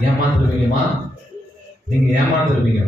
ஏமாந்துருவீங்கம்மா, நீங்க ஏமாந்துருவீங்க.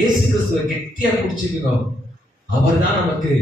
இயேசு கிறிஸ்துவை கெட்டியா பிடிச்சிக்கோ, அவர் தான் நமக்கு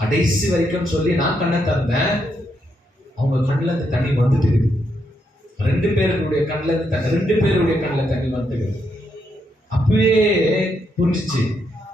கடைசி வரைக்கும் சொல்லி நான் கண்ணை திறந்தேன். அவங்க கண்ணுல இருந்து தண்ணி வந்துட்டு இருக்கு. 2 பேருடைய கண்ணுல தண்ணி வந்துட்டு. அப்பவே புரிஞ்சிச்சு,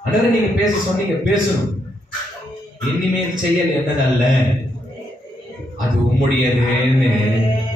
அதாவது நீங்க பேச சொன்னீங்க, பேசணும். இனிமேல் செயல் என்னதல்ல, அது உம்முடையதுன்னு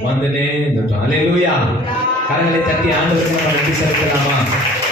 வந்தனே. ஹல்லேலூயா. கரங்களை தட்டி ஆண்டவருக்கு நம்ம நன்றி செலுத்தலாமா?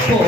அப்போ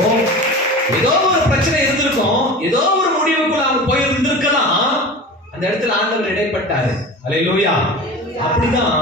ஏதோ ஒரு பிரச்சனை இருந்திருக்கும், ஏதோ ஒரு முடிவுக்குள்ள அவங்க போய் இருந்திருக்கலாம். அந்த இடத்துல ஆண்டவர் இடைப்பட்டாரு. ஹல்லேலூயா. அப்படிதான்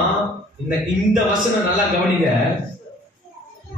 இந்த வசனம் நல்லா கவனிங்க.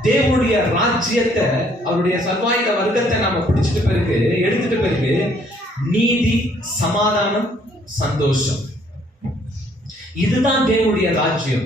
தேவனுடைய ராஜ்யத்தை, அவருடைய சர்வாயுத வர்க்கத்தை நாம பிடிச்சிட்டு பிறகு, எடுத்துட்டு பிறகு நீதி, சமாதானம், சந்தோஷம், இதுதான் தேவனுடைய ராஜ்யம்.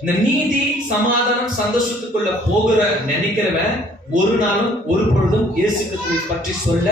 இந்த நீதி, சமாதானம், சந்தோஷத்துக்குள்ள போகிற நினைக்கிறவன் ஒரு நாளும் ஒரு பொழுதும் இயேசு கிறிஸ்துவை பற்றி சொல்ல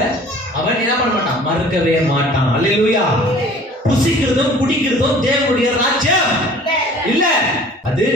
அவன் என்ன பண்ண மாட்டான், மறுக்கவே மாட்டான். அல்லேலூயா. புசிக்கிறதும் குடிக்கிறதும் தேவனுடைய ராஜ்யம் இல்ல. அது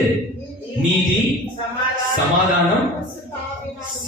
நீதி, சமாதானம்,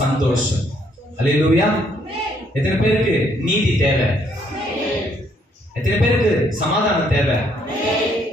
சந்தோஷம். அல்லேலூயா. எத்தனை பேருக்கு நீதி தேவை? எத்தனை பேருக்கு சமாதானம் தேவை?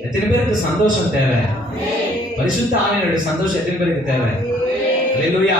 எத்தனை பேருக்கு சந்தோஷம் தேவை? பரிசுத்த ஆவியானவருடைய சந்தோஷம் எத்தனை பேருக்கு தேவை? அல்லேலூயா.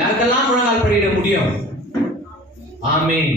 யாருக்கெல்லாம் முழங்கால் படியிட முடியும்? ஆமென்.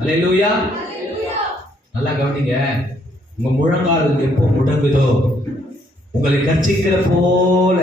அல்லேலூயா. நல்லா கவனிங்க. உங்க முழங்கால் எப்போ முடங்குதோ, உங்களை கர்ச்சிக்கிற போல,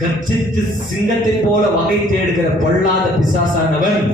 கர்ச்சித்து சிங்கத்தை போல வகை தேடுகிற பொல்லாத பிசாசானவன்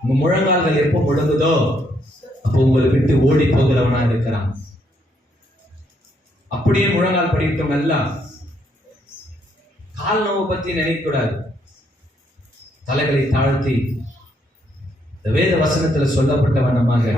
உங்க முழங்கால்கள் எப்போ முடங்குதோ அப்போ உங்களை விட்டு ஓடி போகிறவனா இருக்கிறான். அப்படியே முழங்கால் படிக்கட்டும். எல்லாம் கால் நோவை பத்தி நினைக்க கூடாது. தலைகளை தாழ்த்தி இந்த வேத வசனத்துல சொல்லப்பட்ட வண்ணமாக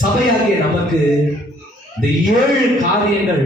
சபையாகிய நமக்கு இந்த 7 காரியங்கள்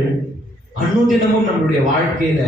அனுதினமும் நம்மளுடைய வாழ்க்கையில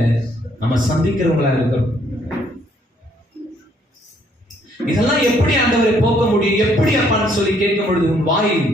நம்ம சந்திக்கிறவங்களா இருக்கிறோம். இதெல்லாம் எப்படி ஆண்டவரை போக்க முடியும், எப்படி அப்பான்னு சொல்லி கேட்கும் பொழுது, உன் வாயில்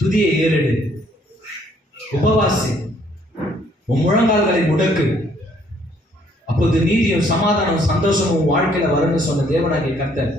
துதியை ஏறிடு, உபவாசி, உன் முழங்கால்களை முடக்கு, அப்போது நீதியும் சமாதானம் சந்தோஷமும் வாழ்க்கையில வரும்னு சொன்ன தேவனாகிய கர்த்தர்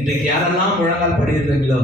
இன்றைக்கு யாரெல்லாம் முழங்கால் படுகிறீங்களோ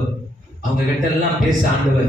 அவங்க கிட்ட எல்லாம் பேச ஆண்டவர்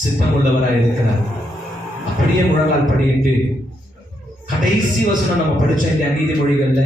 சித்தம் உள்ளவராக இருக்கிறார். அப்படியே முழங்கால் படியிட்டு கடைசி வசனம் நம்ம படிச்ச இந்த நீதிமொழிகள்ல,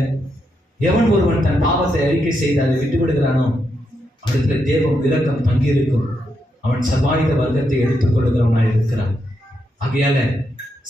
எவன் ஒருவன் தன் பாவத்தை அறிக்கை செய்து அதை விட்டு விடுகிறானோ அவனுக்கு தேவம் இரக்கம் பங்கிருக்கும், அவன் சர்வாயுத வர்க்கத்தை எடுத்துக் கொள்ளுகிறவனா இருக்கிறான். ஆகையால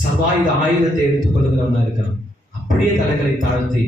சர்வாயுத ஆயுதத்தை எடுத்துக் கொள்ளுகிறவனா இருக்கிறான். அப்படியே தலைகளை தாழ்த்தி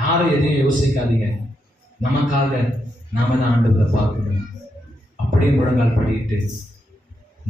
யாரும் எதையும் யோசிக்காதீங்க, நமக்காக நாம தான் ஆண்டவரை பார்க்கணும். அப்படியே முழங்கால் படிட்டு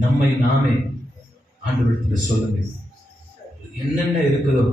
நம்மை நாமே ஆண்டவரிடத்துல சொல்லுங்க. என்னென்ன இருக்குதோ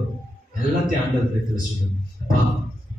எல்லாத்தையும் ஆண்டவரிடத்துல சொல்லுங்க. அப்பா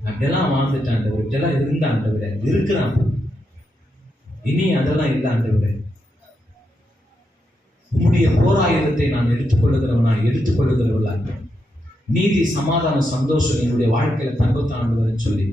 அப்படியெல்லாம் வாழ்ந்துட்டேன் ஆண்டவர், இப்படியெல்லாம் இருந்த ஆண்டவரே, இருக்கிறான், இனி அதெல்லாம் இல்லை ஆண்டவரே, உம்முடைய போராயுதத்தை நான் எடுத்துக்கொள்ளுகிறவளா, நீதி சமாதானம் சந்தோஷம் என்னுடைய வாழ்க்கையில தங்கத்தான் ஆண்டவர்னு சொல்லி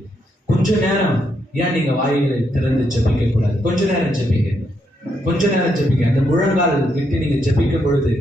கொஞ்ச நேரம், ஏன் நீங்க வாய்களை திறந்து ஜெபிக்க கூடாது? கொஞ்ச நேரம் ஜெபிங்க. அந்த முழங்கால் விட்டு நீங்க ஜெபிக்கும் பொழுது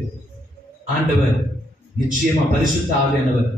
ஆண்டவர் நிச்சயமா பரிசுத்த ஆவியானவர்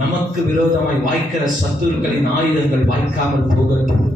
நமக்கு விரோதமாய் வாய்க்கிற சத்துருக்களின் ஆயுதங்கள் வாய்க்காமல் போகட்டும்,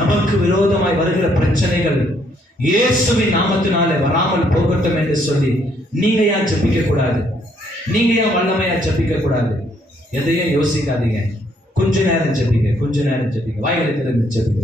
நமக்கு விரோதமாய் வருகிற பிரச்சனைகள் இயேசுவின் நாமத்தினாலே வராமல் போகட்டும் என்று சொல்லி நீங்க ஏன் ஜெபிக்க கூடாது? நீங்க ஏன் வல்லமையா ஜெபிக்க கூடாது? எதையும் யோசிக்காதீங்க. கொஞ்ச நேரம் ஜெபிங்க. வாய்களை திறந்து ஜெபிங்க.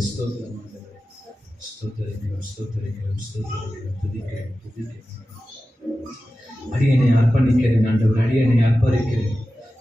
அடியனை அர்ப்பணிக்கிறேன் ஆண்டவர், அடியனை அர்ப்பணிக்கிறேன்.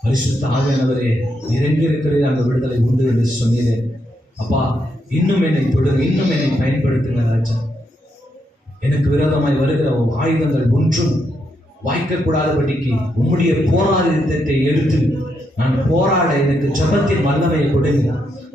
பரிசுத்த ஆவியானவரே, இறங்கி இருக்கிற அந்த விடுதலை உண்டு என்று சொன்னீரே அப்பா. இன்னும் என்னை தொடுங்க, இன்னும் என்னை பயன்படுத்துங்க ராஜா. எனக்கு விரோதமாய் வருகிற ஆயுதங்கள் ஒன்றும் வாய்க்கக்கூடாதபடிக்கு உம்முடைய போராட்டத்தை எடுத்து நான் போராட எனக்கு ஜபத்தின் வல்லமையை கொடுங்க.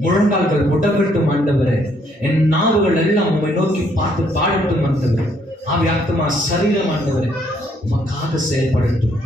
முழங்கால்கள் முடக்கட்டும் ஆண்டவரே. என் நாவுகள் எல்லாம் உம்மை நோக்கி பார்த்து பாடட்டும் ஆண்டவரே. ஆவி ஆத்மா சரீரம் ஆண்டவரே உமக்காக செயல்படட்டும்.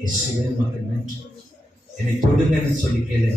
இயேசுவே உமக்கு நன்றி. என்னை தொடுங்கன்னு சொல்லி கேளு.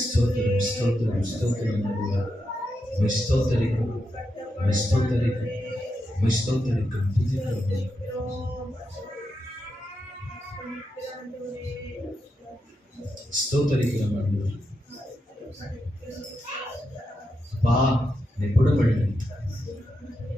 ஸ்தோத்திரம் ஸ்தோத்திரம் ஸ்தோத்திரம். உம்மை ஸ்தோத்தரிக்கும், உம்மை ஸ்தோத்தரிக்கும், உம்மை ஸ்தோத்தரிக்கும். ஸ்தோத்தரிக்கிறோம் ஆண்டவரே. அப்பா, என்னை குணப்படுங்க.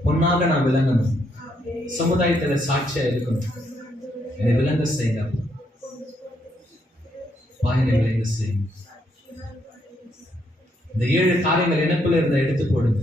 பொன்னாக நான் விளங்கணும், சமுதாயத்துல சாட்சியா இருக்கணும். என்னை விளங்க செய்யுங்க அப்பா, என்னை விளங்க செய்யுங்க. இந்த 7 காரியங்கள் எனக்குள்ள இருந்த எடுத்து போடுங்க.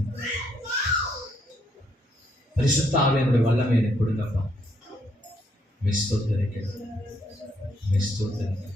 பரிசுத்த ஆவியானுடைய வல்லமை எனக்கு கொடுங்கப்பா. ஸ்தோத்திரிக்கிறேன், ஸ்தோத்திரிக்கிறேன்.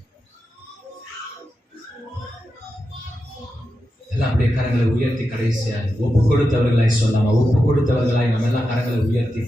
எல்லாம் அப்படியே கரங்களை உயர்த்தி கடைசியாக ஒப்பு கொடுத்தவர்களாய் சொல்லாமா? ஒப்பு கொடுத்தவர்களாய் நம்ம எல்லாம் கரங்களை உயர்த்தி,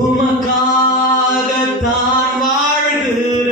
உமக்காகத்தான் வாழ்கிறேன்,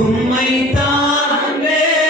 உம்மைத்தான் நேசிக்கிறேன்,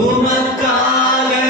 உமக்காகத்தான்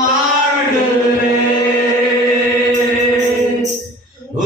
வாழ்கிறேன்,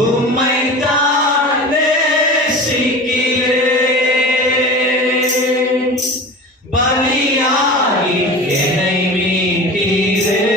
உம்மைத்தான் நேசிக்கிறேன், பலியாகி என்னை மீட்டீரேன்,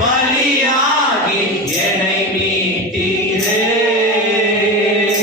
பலியாகி என்னை மீட்டீரேன்.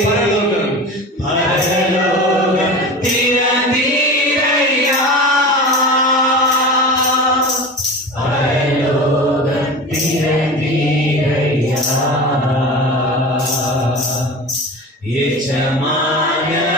பரலோகம் பரலோகம் திறந்தீரையா, பரலோகம் திறந்தீரையா, எஜமானனே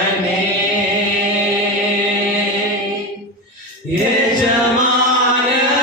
எஜமானனே,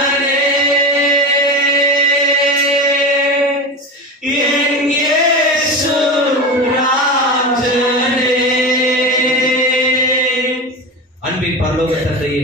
என் இயேசு ராஜனே. அன்பின் பரலோக தந்தையே,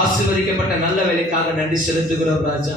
ஆசீர்வதிக்கப்பட்ட நல்ல வேலைக்காக நன்றி செலுத்துகிறோம் ராஜா.